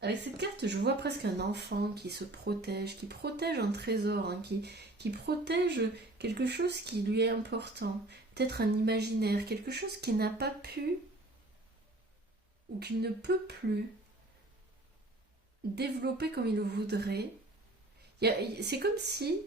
Avec cette carte, je vois presque un enfant qui se protège, qui protège un trésor, hein, qui protège quelque chose qui lui est important. Peut-être un imaginaire, quelque chose qui n'a pas pu ou qui ne peut plus développer comme il le voudrait. C'est comme si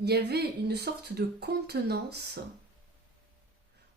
il y avait une sorte de contenance.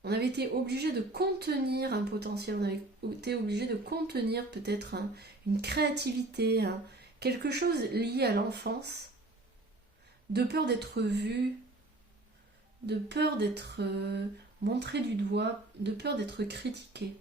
On avait été obligé de contenir un potentiel, on avait été obligé de contenir peut-être une créativité, quelque chose lié à l'enfance, de peur d'être vu, de peur d'être montré du doigt, de peur d'être critiqué.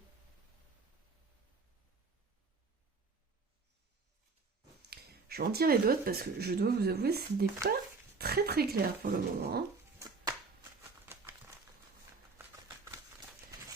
Je vais en tirer d'autres parce que je dois vous avouer, ce n'est pas très très clair pour le moment. Hein.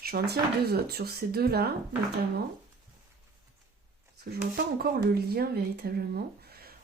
Je vais en tirer deux autres, sur ces deux-là notamment. Parce que je vois pas encore le lien véritablement.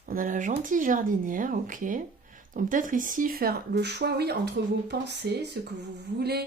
On a la gentille jardinière, ok. Donc peut-être ici faire le choix, oui, entre vos pensées, ce que vous voulez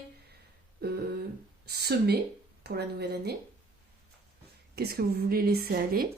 semer pour la nouvelle année. Qu'est-ce que vous voulez laisser aller?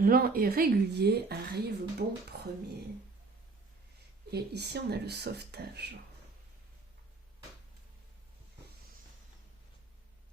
Lent et régulier arrive bon premier. Et ici, on a le sauvetage.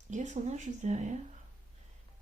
Il y a son nom juste derrière.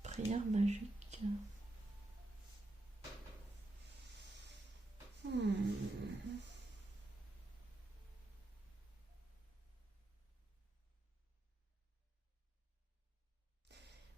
Prière magique.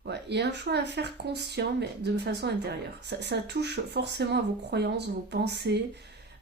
Ouais, il y a un choix à faire conscient, mais de façon intérieure. Ça touche forcément à vos croyances, vos pensées,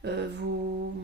vos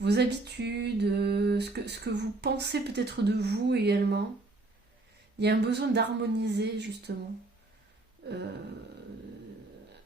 habitudes, ce que vous pensez peut-être de vous également. Il y a un besoin d'harmoniser justement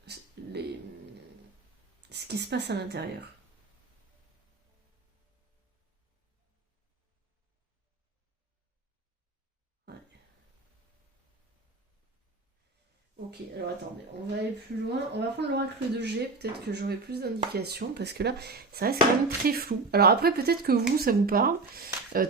ce qui se passe à l'intérieur. Ouais. Ok, alors attendez, on va aller plus loin. On va prendre l'oracle de G, peut-être que j'aurai plus d'indications, parce que là, ça reste quand même très flou. Alors après, peut-être que vous, ça vous parle.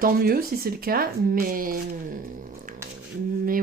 Tant mieux si c'est le cas, mais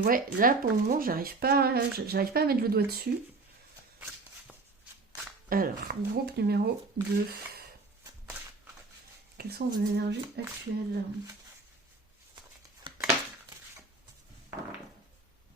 ouais, là pour le moment, j'arrive pas à mettre le doigt dessus. Alors, groupe numéro 2. Quelles sont vos énergies actuelles?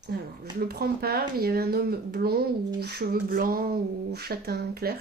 Alors, je le prends pas, mais il y avait un homme blond ou cheveux blancs ou châtain clair.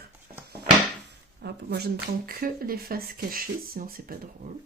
Hop, moi je ne prends que les faces cachées, sinon c'est pas drôle.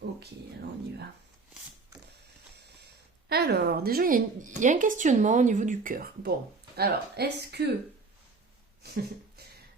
Ok, alors on y va. Alors, déjà, il y a un questionnement au niveau du cœur. Bon, alors, est-ce que...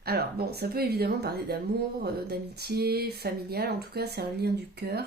Alors, bon, ça peut évidemment parler d'amour, d'amitié, familial, en tout cas, c'est un lien du cœur.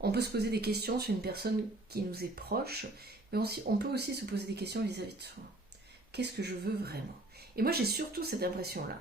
On peut se poser des questions sur une personne qui nous est proche, mais on peut aussi se poser des questions vis-à-vis de soi. Qu'est-ce que je veux vraiment? Et moi, j'ai surtout cette impression-là.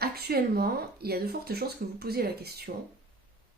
Actuellement, il y a de fortes chances que vous posiez la question,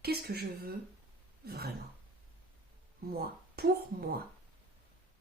qu'est-ce que je veux vraiment? Moi, pour moi.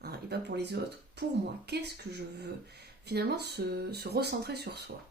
Hein, et pas pour les autres, pour moi, qu'est-ce que je veux? Finalement, se recentrer sur soi.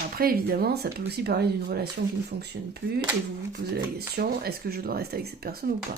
Après, évidemment, ça peut aussi parler d'une relation qui ne fonctionne plus et vous vous posez la question, est-ce que je dois rester avec cette personne ou pas?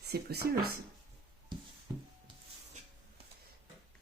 C'est possible aussi.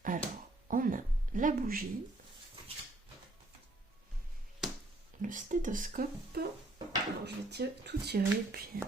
Alors, on a la bougie, le stéthoscope. Alors, je vais tout tirer, puis...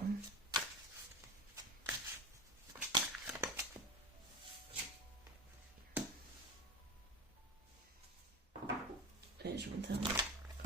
Et Allez, je monte un...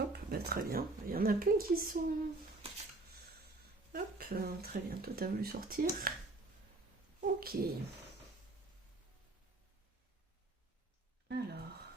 Hop, bah, très bien. Il y en a plein qui sont... Hop, très bien. Toi, t'as voulu sortir. Ok. Alors.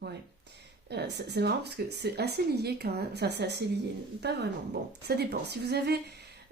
Ouais. C'est marrant parce que c'est assez lié quand même. Enfin, c'est assez lié. Pas vraiment. Bon, ça dépend. Si vous avez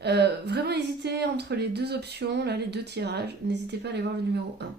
vraiment hésité entre les deux options, là, les deux tirages, n'hésitez pas à aller voir le numéro 1.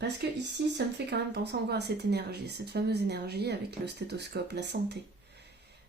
Parce que ici, ça me fait quand même penser encore à cette énergie, cette fameuse énergie avec le stéthoscope, la santé.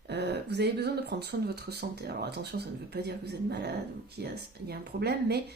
Vous avez besoin de prendre soin de votre santé. Alors attention, ça ne veut pas dire que vous êtes malade ou qu'il y a un problème, mais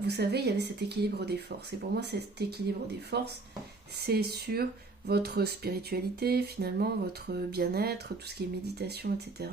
vous savez, il y avait cet équilibre des forces. Et pour moi, cet équilibre des forces, c'est sur votre spiritualité, finalement, votre bien-être, tout ce qui est méditation, etc.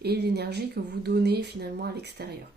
Et l'énergie que vous donnez finalement à l'extérieur.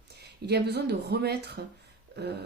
Il y a besoin de remettre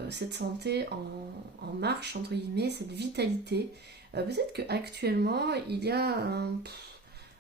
cette santé en marche, entre guillemets, cette vitalité. Peut-être qu'actuellement, il y a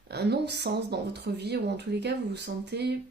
un non-sens dans votre vie, ou en tous les cas, vous vous sentez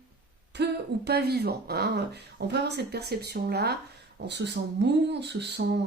peu ou pas vivant. Hein. On peut avoir cette perception-là, on se sent mou, on se sent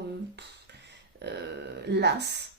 las.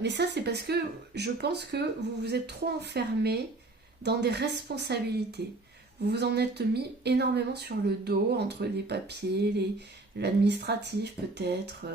Mais ça, c'est parce que je pense que vous vous êtes trop enfermé dans des responsabilités. Vous vous en êtes mis énormément sur le dos, entre les papiers, l'administratif peut-être.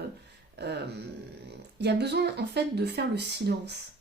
Il y a besoin en fait de faire le silence.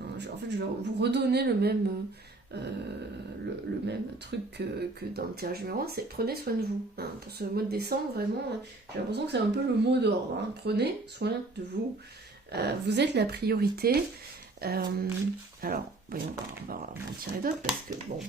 En fait, je vais vous redonner le même truc que dans le tirage numéro 1, c'est prenez soin de vous. Hein. Pour ce mois de décembre, vraiment, j'ai l'impression que c'est un peu le mot d'ordre. Hein. Prenez soin de vous. Vous êtes la priorité. Alors, voyons, on va en tirer d'autres parce que, bon,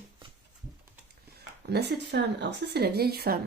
on a cette femme. Alors ça, c'est la vieille femme.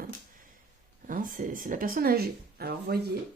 Hein, c'est la personne âgée. Alors, voyez,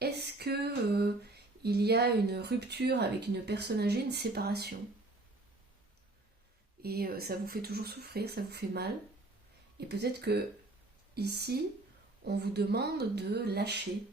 est-ce que il y a une rupture avec une personne âgée, une séparation? Et ça vous fait toujours souffrir, ça vous fait mal. Et peut-être que ici, on vous demande de lâcher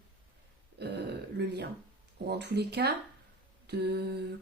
le lien. Ou en tous les cas,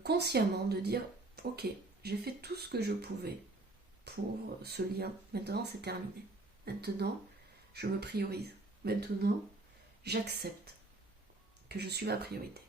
consciemment de dire ok, j'ai fait tout ce que je pouvais pour ce lien. Maintenant, c'est terminé. Maintenant, je me priorise. Maintenant, j'accepte que je suis ma priorité.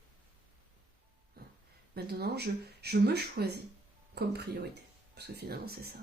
Maintenant, je me choisis comme priorité. Parce que finalement, c'est ça.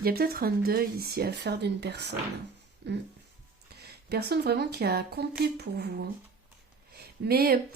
Il y a peut-être un deuil ici à faire d'une personne. Une personne vraiment qui a compté pour vous. Hein. Mais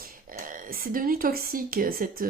c'est devenu toxique, cette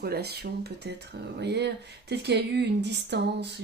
relation, peut-être. Vous voyez, peut-être qu'il y a eu une distance,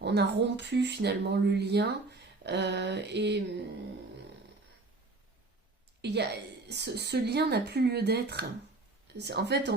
on a rompu finalement le lien. Et ce lien n'a plus lieu d'être. En fait,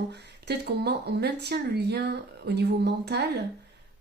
peut-être qu'on maintient le lien au niveau mental,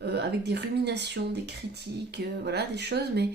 avec des ruminations, des critiques, voilà, des choses, mais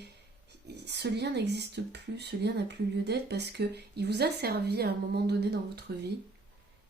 ce lien n'existe plus, ce lien n'a plus lieu d'être parce qu'il vous a servi à un moment donné dans votre vie.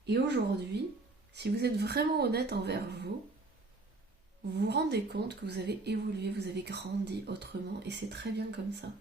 Et aujourd'hui, si vous êtes vraiment honnête envers vous, vous vous rendez compte que vous avez évolué, vous avez grandi autrement, et c'est très bien comme ça.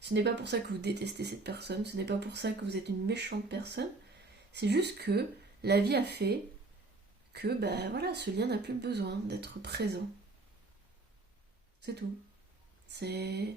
Ce n'est pas pour ça que vous détestez cette personne, ce n'est pas pour ça que vous êtes une méchante personne, c'est juste que la vie a fait que voilà, ce lien n'a plus besoin d'être présent. C'est tout. C'est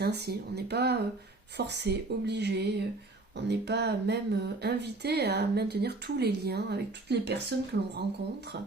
ainsi. On n'est pas forcé, obligé, on n'est pas même invité à maintenir tous les liens avec toutes les personnes que l'on rencontre.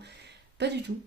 Pas du tout.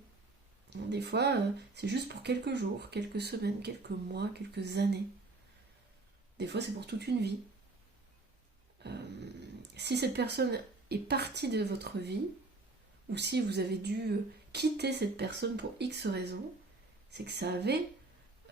Des fois, c'est juste pour quelques jours, quelques semaines, quelques mois, quelques années. Des fois, c'est pour toute une vie. Si cette personne est partie de votre vie, ou si vous avez dû quitter cette personne pour X raisons, c'est que ça avait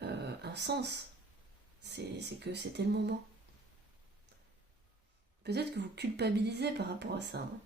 un sens. C'est que c'était le moment. Peut-être que vous culpabilisez par rapport à ça. Hein.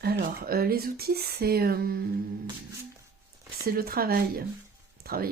Alors, les outils, c'est le travail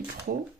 pro.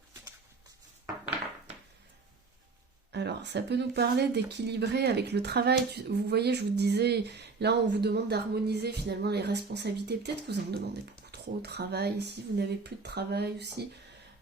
Alors, ça peut nous parler d'équilibrer avec le travail. Vous voyez, je vous disais, là, on vous demande d'harmoniser finalement les responsabilités. Peut-être que vous en demandez beaucoup trop au travail. Si vous n'avez plus de travail aussi,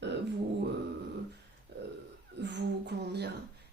comment dire,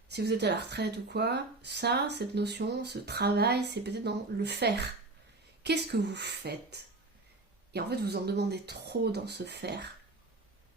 si vous êtes à la retraite ou quoi, ça, cette notion, ce travail, c'est peut-être dans le faire. Qu'est-ce que vous faites? Et en fait, vous en demandez trop dans ce faire.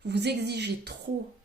Vous exigez trop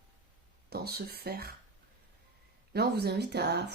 dans ce faire. Là, on vous invite à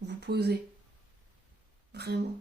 vous poser. Vraiment.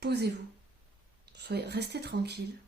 Posez-vous. Restez tranquille.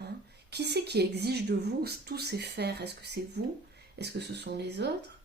Hein? Qui c'est qui exige de vous tous ces faire? Est-ce que c'est vous? Est-ce que ce sont les autres?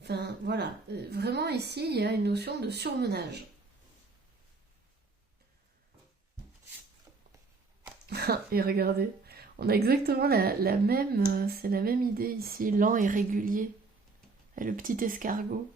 Enfin, voilà. Vraiment, ici, il y a une notion de surmenage. Et regardez, on a exactement la même, c'est la même idée ici, lent et régulier. Et le petit escargot.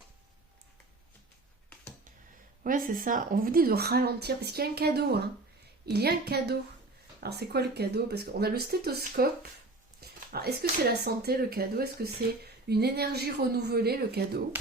Ouais, c'est ça. On vous dit de ralentir, parce qu'il y a un cadeau, hein. Il y a un cadeau. Alors, c'est quoi le cadeau? Parce qu'on a le stéthoscope. Alors, est-ce que c'est la santé, le cadeau? Est-ce que c'est une énergie renouvelée, le cadeau?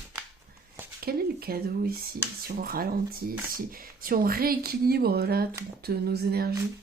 Quel est le cadeau ici? Si on ralentit, si on rééquilibre, là, toutes nos énergies.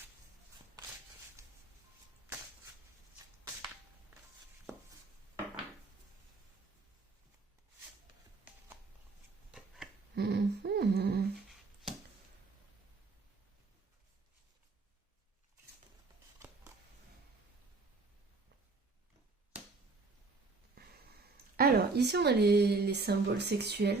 Alors, ici on a les symboles sexuels.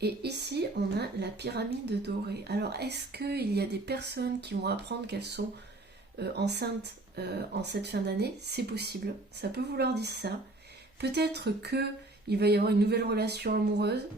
Et ici on a la pyramide dorée. Alors, est-ce qu'il y a des personnes qui vont apprendre qu'elles sont enceintes en cette fin d'année? C'est possible. Ça peut vouloir dire ça. Peut-être qu'il va y avoir une nouvelle relation amoureuse,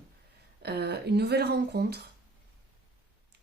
une nouvelle rencontre.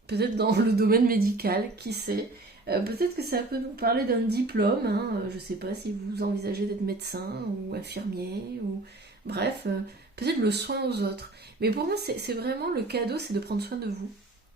Peut-être dans le domaine médical, qui sait. Peut-être que ça peut nous parler d'un diplôme, hein, je ne sais pas si vous envisagez d'être médecin ou infirmier, ou bref, peut-être le soin aux autres. Mais pour moi, c'est vraiment le cadeau, c'est de prendre soin de vous,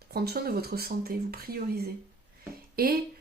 prendre soin de votre santé, vous prioriser. Et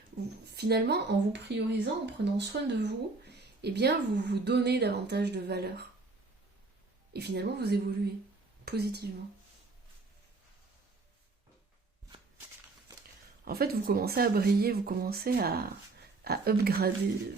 finalement, en vous priorisant, en prenant soin de vous, eh bien, vous vous donnez davantage de valeur. Et finalement, vous évoluez positivement. En fait, vous commencez à briller, vous commencez à upgrader.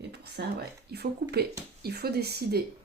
Et pour ça, ouais, il faut couper, il faut décider.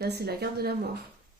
Là, c'est la carte de la mort.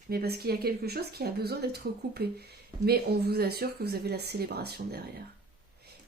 Mais parce qu'il y a quelque chose qui a besoin d'être coupé. Mais on vous assure que vous avez la célébration derrière.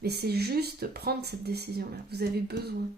Mais c'est juste prendre cette décision-là. Vous avez besoin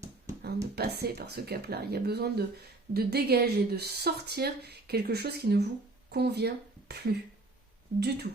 de passer par ce cap-là. Il y a besoin de dégager, de sortir quelque chose qui ne vous convient plus. Du tout.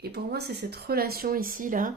Et pour moi, c'est cette relation ici, là,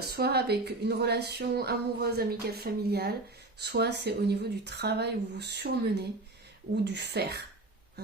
soit avec une relation amoureuse, amicale, familiale, soit c'est au niveau du travail où vous vous surmenez, ou du faire.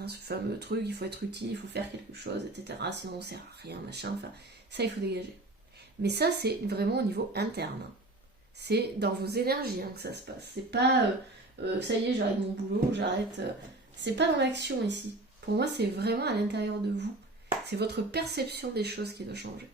Ce fameux truc, il faut être utile, il faut faire quelque chose, etc. Sinon on sert à rien, machin, enfin, ça il faut dégager. Mais ça, c'est vraiment au niveau interne. C'est dans vos énergies que ça se passe. C'est pas, ça y est, j'arrête mon boulot, j'arrête... c'est pas dans l'action ici. Pour moi, c'est vraiment à l'intérieur de vous. C'est votre perception des choses qui doit changer.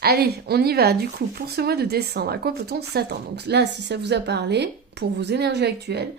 Allez, on y va. Du coup, pour ce mois de décembre, à quoi peut-on s'attendre? Donc là, si ça vous a parlé, pour vos énergies actuelles,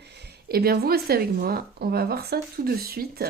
eh bien, vous restez avec moi. On va voir ça tout de suite.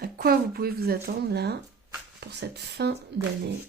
À quoi vous pouvez vous attendre là pour cette fin d'année.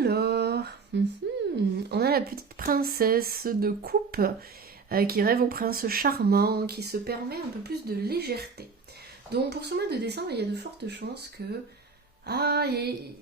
Alors, on a la petite princesse de coupe qui rêve au prince charmant, qui se permet un peu plus de légèreté. Donc pour ce mois de décembre, il y a de fortes chances que il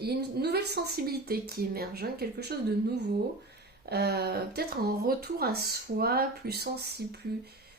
y a une nouvelle sensibilité qui émerge, quelque chose de nouveau, peut-être un retour à soi, plus sensible,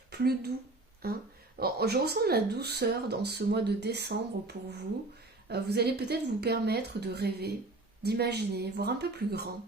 plus doux. Je ressens de la douceur dans ce mois de décembre pour vous. Vous allez peut-être vous permettre de rêver, d'imaginer, voire un peu plus grand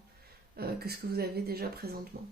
que ce que vous avez déjà présentement.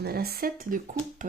On a la 7 de coupe.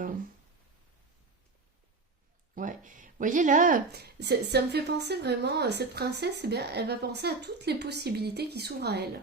Ouais. Vous voyez là, ça me fait penser vraiment, cette princesse, eh bien, elle va penser à toutes les possibilités qui s'ouvrent à elle.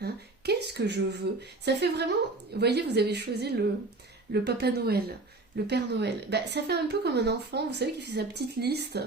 Hein. Qu'est-ce que je veux? Ça fait vraiment, vous voyez, vous avez choisi le Papa Noël, le Père Noël. Bah, ça fait un peu comme un enfant, vous savez, qui fait sa petite liste.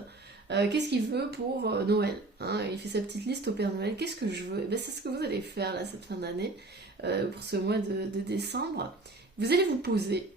Qu'est-ce qu'il veut pour Noël, hein. Il fait sa petite liste au Père Noël. Qu'est-ce que je veux? Ben, c'est ce que vous allez faire là, cette fin d'année, pour ce mois de décembre. Vous allez vous poser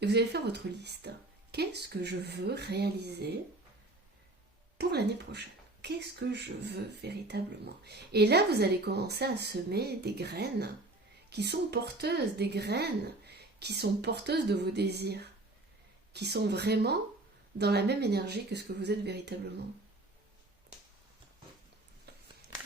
et vous allez faire votre liste. Qu'est-ce que je veux réaliser pour l'année prochaine? Qu'est-ce que je veux véritablement? Et là, vous allez commencer à semer des graines qui sont porteuses, des graines qui sont porteuses de vos désirs, qui sont vraiment dans la même énergie que ce que vous êtes véritablement.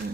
Ouais.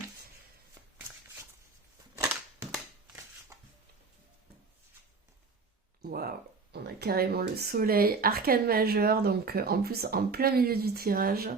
Waouh! On a carrément le soleil, arcane majeur, donc en plus en plein milieu du tirage.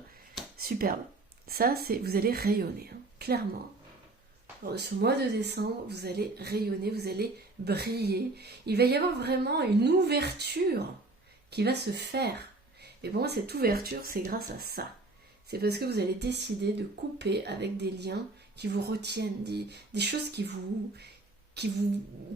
Superbe. Ça, c'est vous allez rayonner, hein, clairement. Alors, ce mois de décembre, vous allez rayonner, vous allez briller. Il va y avoir vraiment une ouverture qui va se faire. Et pour moi, cette ouverture, c'est grâce à ça. C'est parce que vous allez décider de couper avec des liens qui vous retiennent, des choses qui vous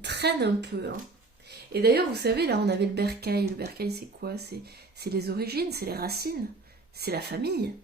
traînent un peu, hein. Et d'ailleurs, vous savez, là, on avait le bercail. Le bercail, c'est quoi? C'est les origines, c'est les racines, c'est la famille.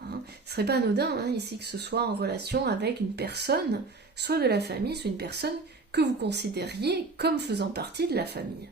Hein. Ce serait pas anodin, hein, ici, que ce soit en relation avec une personne, soit de la famille, soit une personne que vous considériez comme faisant partie de la famille.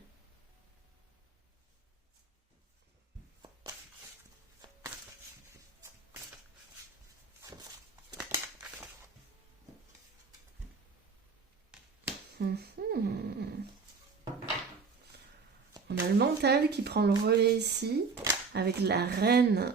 On a le mental qui prend le relais ici, avec la reine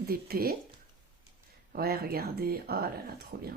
d'épée. Ouais, regardez, oh là là, trop bien.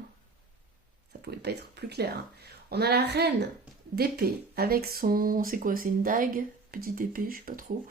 Ça pouvait pas être plus clair, hein. On a la reine d'épée, avec son... C'est quoi? C'est une dague? Petite épée, je sais pas trop.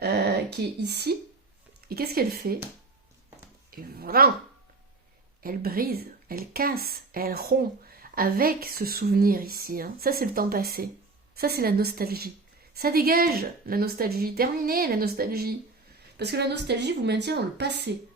Qui est ici. Et qu'est-ce qu'elle fait? Et voilà. Elle brise, elle casse, elle rompt avec ce souvenir ici, hein. Ça, c'est le temps passé. Ça, c'est la nostalgie. Ça dégage la nostalgie. Terminez la nostalgie. Parce que la nostalgie vous maintient dans le passé.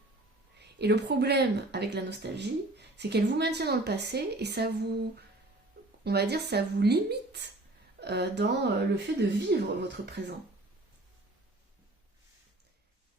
Et le problème avec la nostalgie, c'est qu'elle vous maintient dans le passé et ça vous, on va dire, ça vous limite dans le fait de vivre votre présent.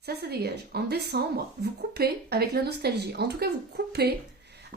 Ça dégage. En décembre, vous coupez avec la nostalgie. En tout cas, vous coupez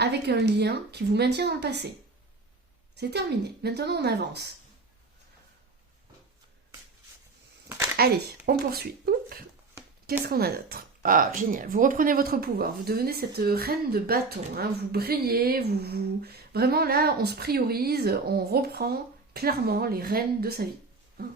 avec un lien qui vous maintient dans le passé. C'est terminé. Maintenant, on avance. Allez, on poursuit. Oups. Qu'est-ce qu'on a d'autre? Ah, génial. Vous reprenez votre pouvoir. Vous devenez cette reine de bâton, hein. Vous brillez, Vraiment, là, on se priorise, on reprend clairement les rênes de sa vie. Hein.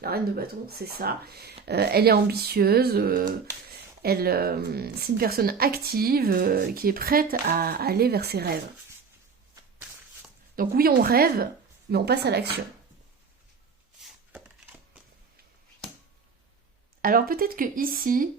La reine de bâton, c'est ça. Elle est ambitieuse. C'est une personne active qui est prête à aller vers ses rêves. Donc oui, on rêve, mais on passe à l'action. Alors peut-être que ici,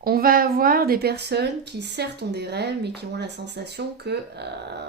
on va avoir des personnes qui certes ont des rêves, mais qui ont la sensation que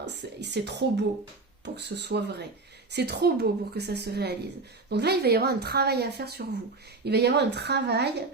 c'est trop beau pour que ce soit vrai. C'est trop beau pour que ça se réalise. Donc là, il va y avoir un travail à faire sur vous. Il va y avoir un travail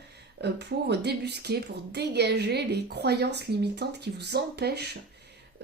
pour débusquer, pour dégager les croyances limitantes qui vous empêchent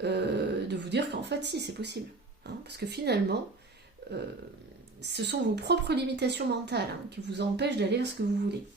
de vous dire qu'en fait, si, c'est possible. Hein, parce que finalement, ce sont vos propres limitations mentales, hein, qui vous empêchent d'aller vers ce que vous voulez.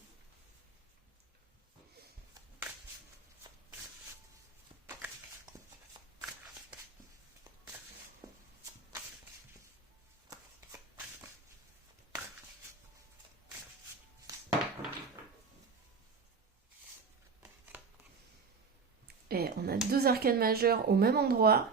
Et on a 2 arcanes majeures au même endroit.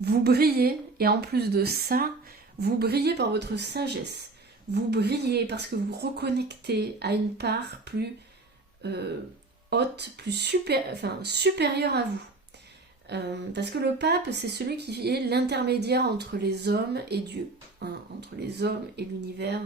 Vous brillez, et en plus de ça, vous brillez par votre sagesse. Vous brillez parce que vous reconnectez à une part plus haute, plus supérieure à vous. Parce que le pape, c'est celui qui est l'intermédiaire entre les hommes et Dieu. Hein, entre les hommes et l'univers,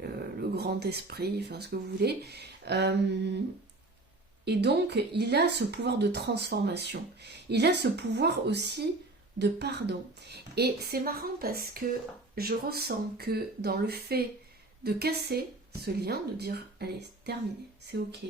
le grand esprit, enfin ce que vous voulez. Et donc, il a ce pouvoir de transformation. Il a ce pouvoir aussi de pardon. Et c'est marrant parce que je ressens que dans le fait de casser ce lien, de dire allez, c'est terminé, c'est ok,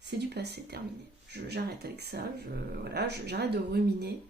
c'est du passé, terminé, j'arrête avec ça, j'arrête de ruminer,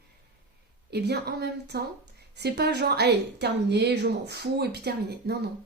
et bien en même temps, c'est pas genre allez, terminé, je m'en fous, et puis terminé. Non, non.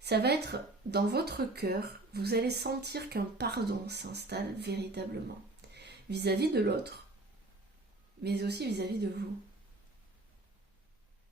Ça va être dans votre cœur, vous allez sentir qu'un pardon s'installe véritablement vis-à-vis de l'autre, mais aussi vis-à-vis de vous.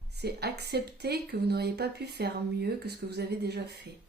C'est accepter que vous n'auriez pas pu faire mieux que ce que vous avez déjà fait.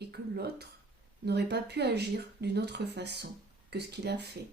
Et que l'autre n'aurait pas pu agir d'une autre façon que ce qu'il a fait.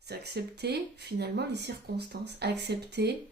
C'est accepter finalement les circonstances. Accepter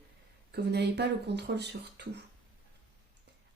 que vous n'avez pas le contrôle sur tout.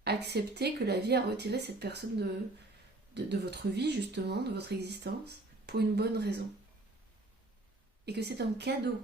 Accepter que la vie a retiré cette personne de votre vie, justement, de votre existence, pour une bonne raison. Et que c'est un cadeau.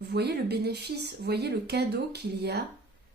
Voyez le bénéfice, voyez le cadeau qu'il y a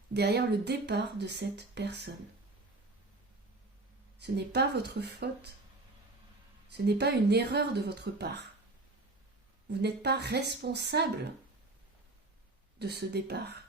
derrière le départ de cette personne. Ce n'est pas votre faute. Ce n'est pas une erreur de votre part. Vous n'êtes pas responsable de ce départ.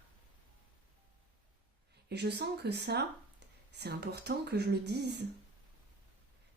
Et je sens que ça, c'est important que je le dise.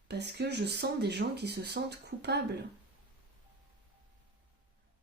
Parce que je sens des gens qui se sentent coupables.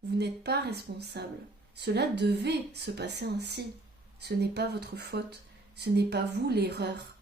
Vous n'êtes pas responsable. Cela devait se passer ainsi. Ce n'est pas votre faute. Ce n'est pas vous l'erreur.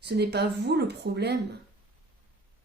Ce n'est pas vous le problème.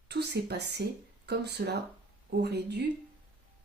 Tout s'est passé comme cela aurait dû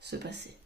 se passer.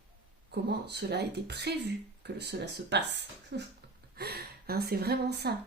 Comment cela a été prévu que cela se passe. Hein, c'est vraiment ça.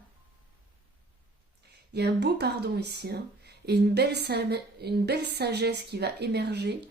Il y a un beau pardon ici, hein, et une belle sagesse qui va émerger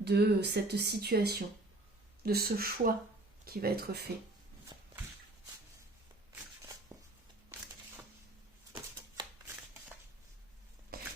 de cette situation, de ce choix qui va être fait.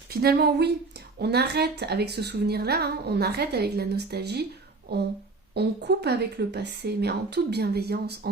Finalement, oui, on arrête avec ce souvenir-là, hein, on arrête avec la nostalgie, on coupe avec le passé, mais en toute bienveillance.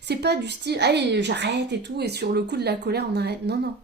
C'est pas du style, allez, j'arrête et tout, et sur le coup de la colère, on arrête. Non, non.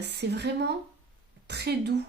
C'est vraiment très doux.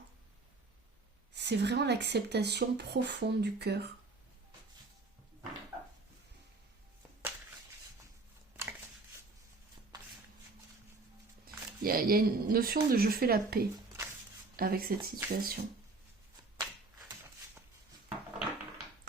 C'est vraiment l'acceptation profonde du cœur. Il y a une notion de je fais la paix avec cette situation.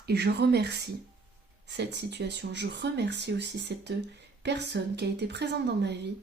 Et je remercie cette situation. Je remercie aussi cette personne qui a été présente dans ma vie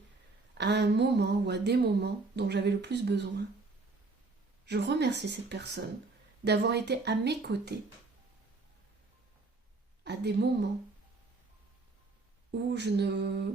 à un moment ou à des moments dont j'avais le plus besoin. Je remercie cette personne d'avoir été à mes côtés à des moments où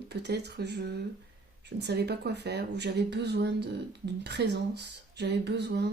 peut-être je ne savais pas quoi faire, où j'avais besoin d'une présence, j'avais besoin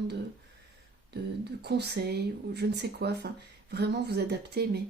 de conseils, ou je ne sais quoi, enfin, vraiment vous adapter, mais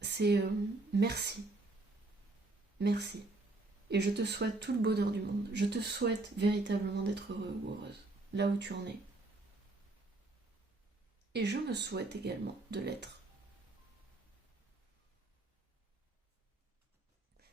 c'est merci. Merci. Et je te souhaite tout le bonheur du monde. Je te souhaite véritablement d'être heureux ou heureuse, là où tu en es. Et je me souhaite également de l'être.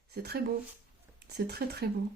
C'est très beau. C'est très très beau.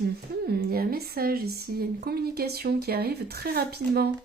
Il y a un message ici, il y a une communication qui arrive très rapidement.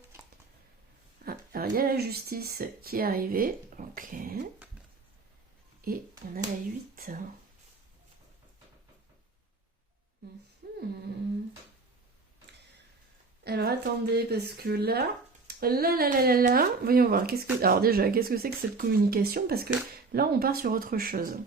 Ah, alors il y a la justice qui est arrivée. Ok. Et on a la 8. Alors attendez, parce que là, voyons voir. Alors déjà, qu'est-ce que c'est que cette communication? Parce que là, on part sur autre chose.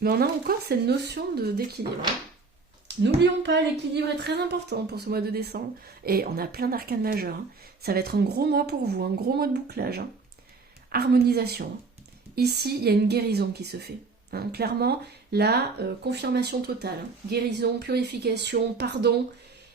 Mais on a encore cette notion d'équilibre. N'oublions pas, l'équilibre est très important pour ce mois de décembre. Et on a plein d'arcanes majeurs. Hein. Ça va être un gros mois pour vous, un gros mois de bouclage. Hein. Harmonisation. Ici, il y a une guérison qui se fait. Hein. Clairement, la confirmation totale. Hein. Guérison, purification, pardon.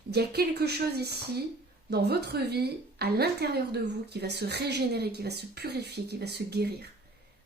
Il y a quelque chose ici, dans votre vie, à l'intérieur de vous, qui va se régénérer, qui va se purifier, qui va se guérir.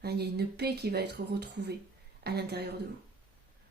Hein. Il y a une paix qui va être retrouvée à l'intérieur de vous.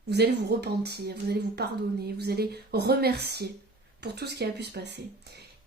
Vous allez vous repentir, vous allez vous pardonner, vous allez remercier pour tout ce qui a pu se passer.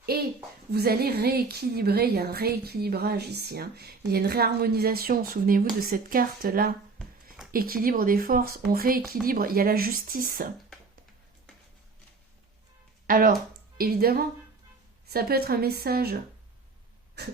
Et vous allez rééquilibrer, il y a un rééquilibrage ici. Hein. Il y a une réharmonisation, souvenez-vous de cette carte-là. Équilibre des forces, on rééquilibre, il y a la justice. Alors, évidemment, ça peut être un message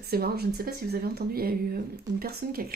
C'est marrant, je ne sais pas si vous avez entendu, il y a eu une personne qui a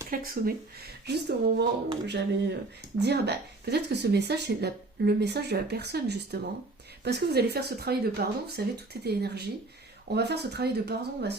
klaxonné juste au moment où j'allais dire, bah, peut-être que ce message, c'est le message de la personne, justement. Parce que vous allez faire ce travail de pardon, vous savez, tout est énergie. On va faire ce travail de pardon, on va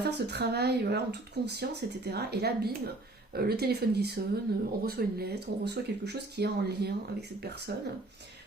faire ce travail voilà, en toute conscience, etc. Et là, bim, le téléphone qui sonne, on reçoit une lettre, on reçoit quelque chose qui est en lien avec cette personne.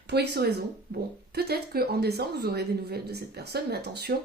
Pour X raisons, bon, peut-être qu'en décembre, vous aurez des nouvelles de cette personne, mais attention,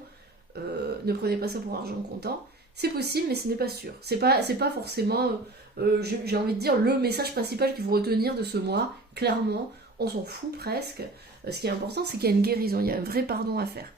ne prenez pas ça pour argent comptant. C'est possible, mais ce n'est pas sûr. C'est pas forcément, j'ai envie de dire, le message principal qu'il faut retenir de ce mois. Clairement, on s'en fout presque. Ce qui est important, c'est qu'il y a une guérison, il y a un vrai pardon à faire.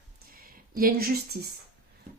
Il y a une justice.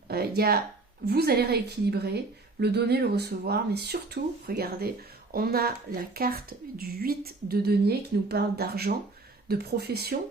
Vous allez rééquilibrer, le donner, le recevoir, mais surtout, regardez, on a la carte du 8 de denier qui nous parle d'argent, de profession.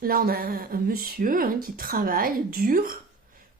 Là, on a un monsieur qui travaille dur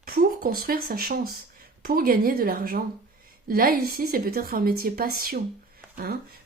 pour construire sa chance, pour gagner de l'argent. Là, ici, c'est peut-être un métier passion.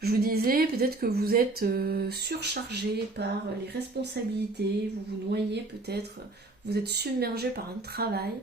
Je vous disais, peut-être que vous êtes surchargé par les responsabilités, vous vous noyez peut-être, vous êtes submergé par un travail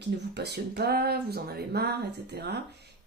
qui ne vous passionne pas, vous en avez marre, etc.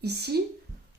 Ici,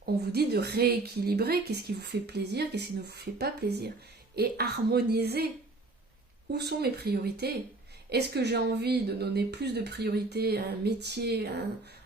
on vous dit de rééquilibrer, qu'est-ce qui vous fait plaisir, qu'est-ce qui ne vous fait pas plaisir, et harmoniser. Où sont mes priorités? Est-ce que j'ai envie de donner plus de priorité à un métier,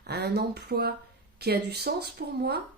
à un emploi qui a du sens pour moi?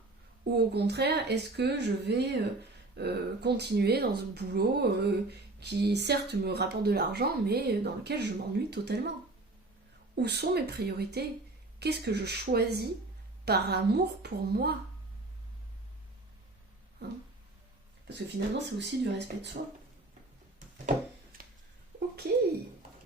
Ou au contraire, est-ce que je vais continuer dans ce boulot qui certes me rapporte de l'argent, mais dans lequel je m'ennuie totalement? Où sont mes priorités? Qu'est-ce que je choisis par amour pour moi? Parce que finalement, c'est aussi du respect de soi. Ok,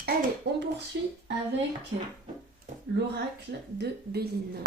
allez, on poursuit avec l'oracle de Béline.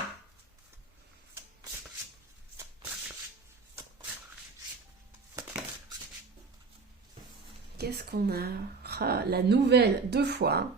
Qu'est-ce qu'on a? La nouvelle, 2 fois.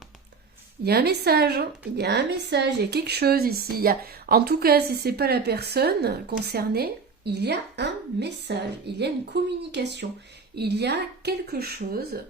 Il y a un message, il y a quelque chose ici. En tout cas, si c'est pas la personne concernée, il y a un message, il y a une communication, il y a quelque chose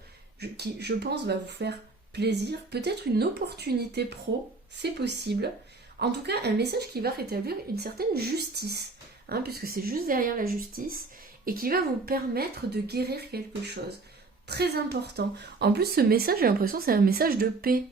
qui, je pense, va vous faire plaisir, peut-être une opportunité pro, c'est possible. En tout cas, un message qui va rétablir une certaine justice, puisque c'est juste derrière la justice, et qui va vous permettre de guérir quelque chose. Très important. En plus, ce message, j'ai l'impression, c'est un message de paix.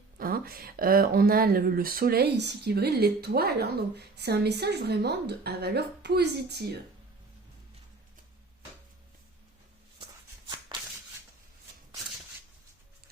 On a le soleil ici qui brille, l'étoile, donc c'est un message vraiment à valeur positive.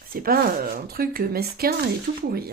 C'est pas un truc mesquin et tout pourri.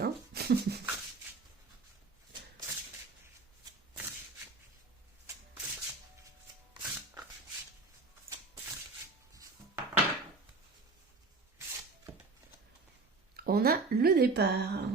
On a le départ.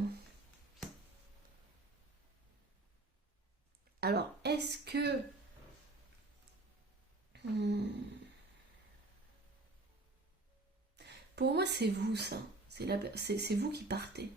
Alors, est-ce que... Pour moi, c'est vous, ça. C'est vous qui partez.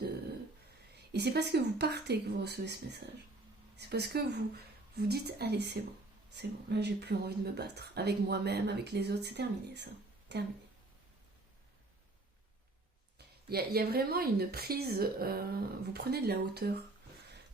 Et c'est parce que vous partez que vous recevez ce message. C'est parce que vous dites, allez, c'est bon. Là, j'ai plus envie de me battre. Avec moi-même, avec les autres, c'est terminé, ça. Terminé. Il y a vraiment une prise, vous prenez de la hauteur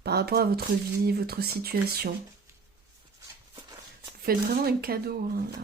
par rapport à votre vie, votre situation. Vous faites vraiment un cadeau, là.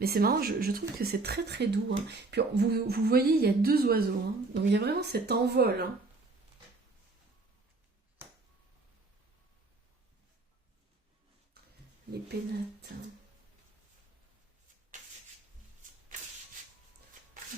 Mais c'est marrant, je trouve que c'est très très doux. Puis vous voyez, il y a 2 oiseaux. Donc il y a vraiment cet envol. Les pénates.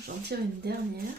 J'en tire une dernière.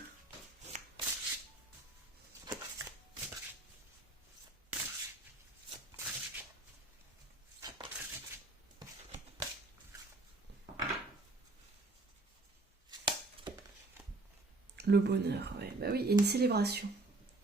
Le bonheur, ouais. Bah oui, il y a une célébration.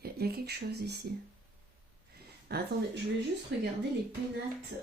Il y a quelque chose ici. Alors, attendez, je vais juste regarder les pénates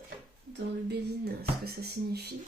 dans le Béline, ce que ça signifie.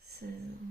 16 ans.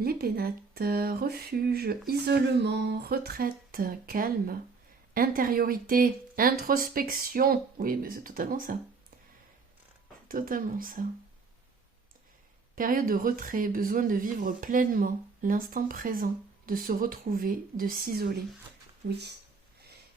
Les pénates, refuge, isolement, retraite, calme, intériorité, introspection. Oui, mais c'est totalement ça. C'est totalement ça. Période de retrait, besoin de vivre pleinement l'instant présent, de se retrouver, de s'isoler. Oui.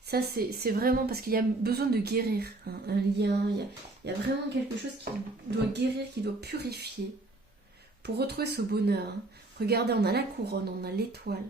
Ça, c'est vraiment parce qu'il y a besoin de guérir un lien. Il y a vraiment quelque chose qui doit guérir, qui doit purifier pour retrouver ce bonheur. Hein. Regardez, on a la couronne, on a l'étoile.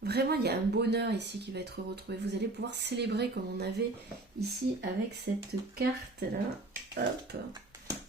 Vraiment, il y a un bonheur ici qui va être retrouvé. Vous allez pouvoir célébrer comme on avait ici avec cette carte-là. Hop.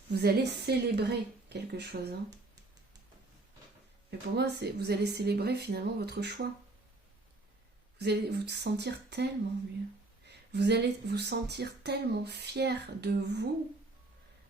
Vous allez célébrer quelque chose. Hein. Mais pour moi, vous allez célébrer finalement votre choix. Vous allez vous sentir tellement mieux. Vous allez vous sentir tellement fier de vous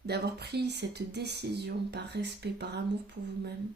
d'avoir pris cette décision par respect, par amour pour vous-même.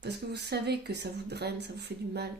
Parce que vous savez que ça vous draine, ça vous fait du mal.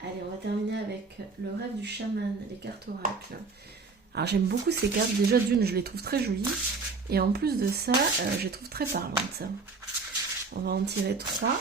Allez, on va terminer avec le rêve du chaman, les cartes oracles. Alors j'aime beaucoup ces cartes. Déjà d'une, je les trouve très jolies. Et en plus de ça, je les trouve très parlantes. On va en tirer 3.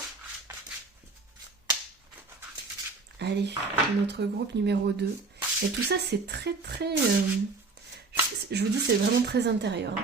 Allez, notre groupe numéro 2. Et tout ça, c'est très, très... je vous dis, c'est vraiment très intérieur.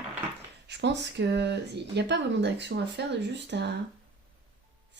Je pense qu'il n'y a pas vraiment d'action à faire, juste à...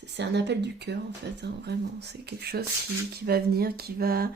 C'est un appel du cœur, en fait, hein, vraiment. C'est quelque chose qui va venir, qui va...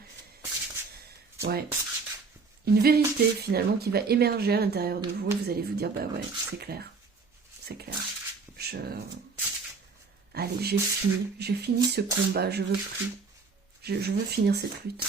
Ouais. Une vérité, finalement, qui va émerger à l'intérieur de vous. Et vous allez vous dire, bah ouais, c'est clair. C'est clair. Allez, j'ai fini ce combat, je veux plus. Je veux finir cette lutte.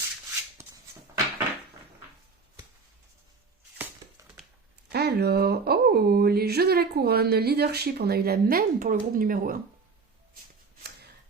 Alors, oh, les jeux de la couronne, leadership, on a eu la même pour le groupe numéro 1.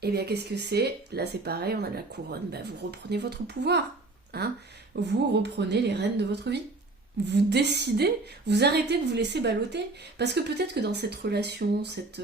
Eh bien, qu'est-ce que c'est? Là, c'est pareil, on a la couronne. Ben, vous reprenez votre pouvoir. Hein, vous reprenez les rênes de votre vie. Vous décidez, vous arrêtez de vous laisser balloter. Parce que peut-être que dans cette relation, cette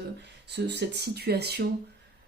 situation,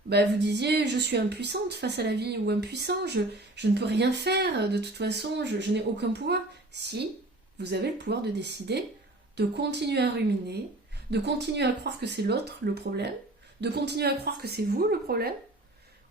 bah, vous disiez, je suis impuissante face à la vie, ou impuissant, je ne peux rien faire, de toute façon, je n'ai aucun pouvoir. Si, vous avez le pouvoir de décider, de continuer à ruminer, de continuer à croire que c'est l'autre le problème, de continuer à croire que c'est vous le problème,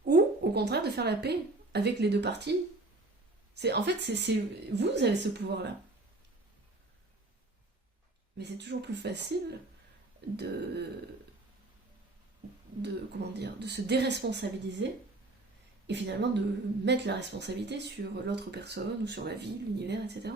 ou au contraire de faire la paix avec les deux parties. En fait, vous avez ce pouvoir-là. Mais c'est toujours plus facile de se déresponsabiliser et finalement de mettre la responsabilité sur l'autre personne ou sur la vie, l'univers, etc.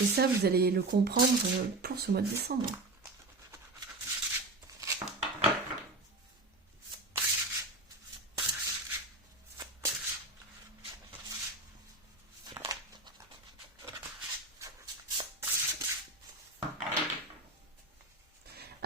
Et ça, vous allez le comprendre pour ce mois de décembre.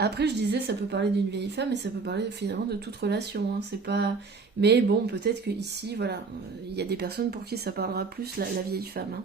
Après, je disais, ça peut parler d'une vieille femme, et ça peut parler finalement de toute relation. Hein. C'est pas... Mais bon, peut-être que ici, voilà, il y a des personnes pour qui ça parlera plus la vieille femme, hein.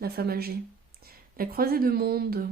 La femme âgée. La croisée de monde.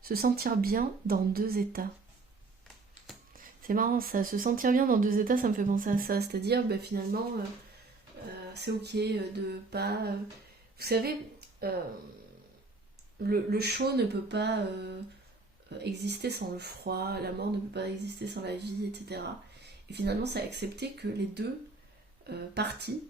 Se sentir bien dans 2 états. C'est marrant ça, se sentir bien dans 2 états, ça me fait penser à ça. C'est-à-dire, ben, finalement, c'est ok de pas... vous savez, le chaud ne peut pas... exister sans le froid, la mort ne peut pas exister sans la vie, etc. Et finalement, c'est accepter que les deux parties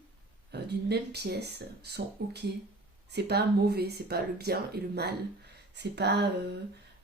d'une même pièce sont ok. C'est pas mauvais, c'est pas le bien et le mal. C'est pas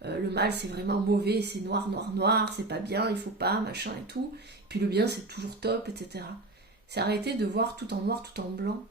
le mal, c'est vraiment mauvais, c'est noir, noir, noir, c'est pas bien, il faut pas, machin et tout. Puis le bien, c'est toujours top, etc. C'est arrêter de voir tout en noir, tout en blanc.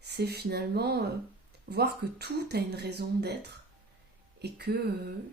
C'est finalement voir que tout a une raison d'être et que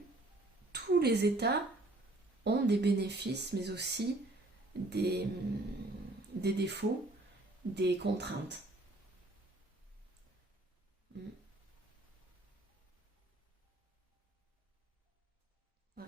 tous les états ont des bénéfices, mais aussi des défauts, des contraintes. Ouais.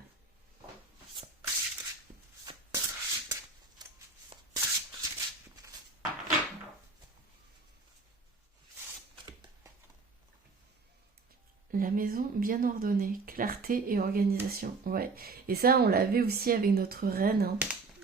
La maison bien ordonnée, clarté et organisation. Ouais. Et ça, on l'avait aussi avec notre reine hein,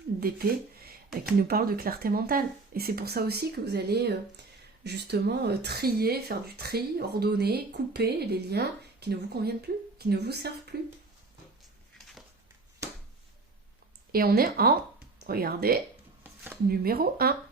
d'épée, qui nous parle de clarté mentale. Et c'est pour ça aussi que vous allez justement trier, faire du tri, ordonner, couper les liens qui ne vous conviennent plus, qui ne vous servent plus. Et on est en, regardez, numéro 1.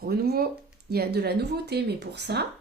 Renouveau. Il y a de la nouveauté, mais pour ça,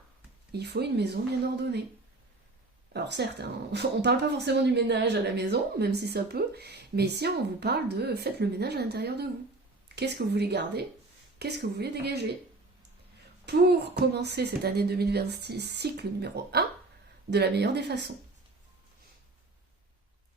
il faut une maison bien ordonnée. Alors certes, hein, on ne parle pas forcément du ménage à la maison, même si ça peut, mais ici on vous parle de faites le ménage à l'intérieur de vous. Qu'est-ce que vous voulez garder? Qu'est-ce que vous voulez dégager? Pour commencer cette année 2026, cycle numéro 1, de la meilleure des façons.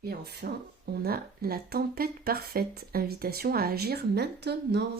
Et enfin, on a la tempête parfaite, invitation à agir maintenant.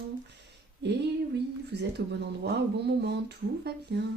Et oui, vous êtes au bon endroit, au bon moment, tout va bien.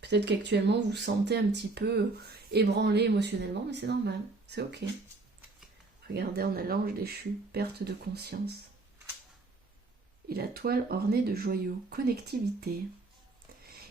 Peut-être qu'actuellement vous vous sentez un petit peu ébranlé émotionnellement, mais c'est normal, c'est ok. Regardez, on a l'ange déchu, perte de conscience. Et la toile ornée de joyaux, connectivité.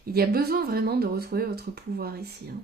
Il y a besoin vraiment de retrouver votre pouvoir ici. Hein.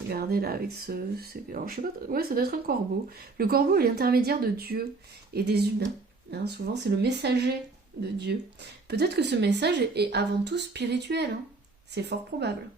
Regardez là avec alors, je sais pas, ouais, ça doit être un corbeau. Le corbeau est l'intermédiaire de Dieu et des humains. Hein, souvent, c'est le messager de Dieu. Peut-être que ce message est avant tout spirituel. Hein. C'est fort probable.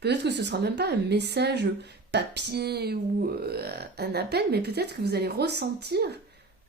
Peut-être que ce ne sera même pas un message papier ou un appel, mais peut-être que vous allez ressentir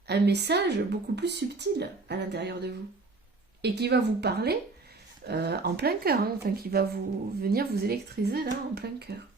un message beaucoup plus subtil à l'intérieur de vous. Et qui va vous parler en plein cœur. Hein, enfin, qui va venir vous électriser là en plein cœur.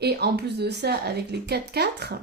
Et en plus de ça, avec les 4-4,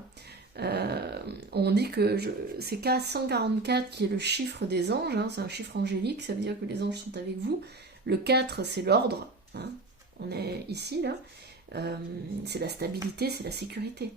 on dit que c'est K144 qui est le chiffre des anges, hein, c'est un chiffre angélique, ça veut dire que les anges sont avec vous. Le 4, c'est l'ordre, hein, on est ici, là. C'est la stabilité, c'est la sécurité.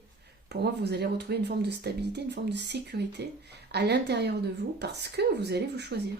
Pour moi, vous allez retrouver une forme de stabilité, une forme de sécurité à l'intérieur de vous parce que vous allez vous choisir.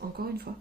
Encore une fois.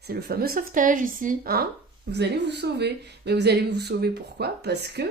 C'est le fameux sauvetage ici, hein. Vous allez vous sauver. Mais vous allez vous sauver pourquoi? Parce que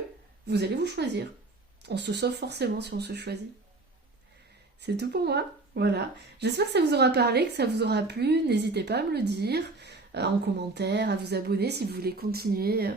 vous allez vous choisir. On se sauve forcément si on se choisit. C'est tout pour moi. Voilà. J'espère que ça vous aura parlé, que ça vous aura plu. N'hésitez pas à me le dire en commentaire, à vous abonner si vous voulez continuer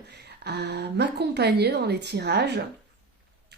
à m'accompagner dans les tirages.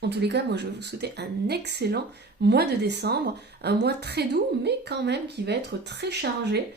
En tous les cas, moi je vais vous souhaiter un excellent mois de décembre. Un mois très doux, mais quand même qui va être très chargé.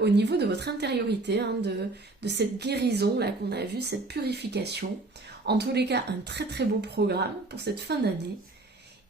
Au niveau de votre intériorité, hein, de cette guérison là qu'on a vue, cette purification. En tous les cas, un très très beau programme pour cette fin d'année.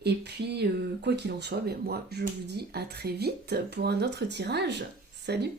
Et puis, quoi qu'il en soit, moi je vous dis à très vite pour un autre tirage. Salut!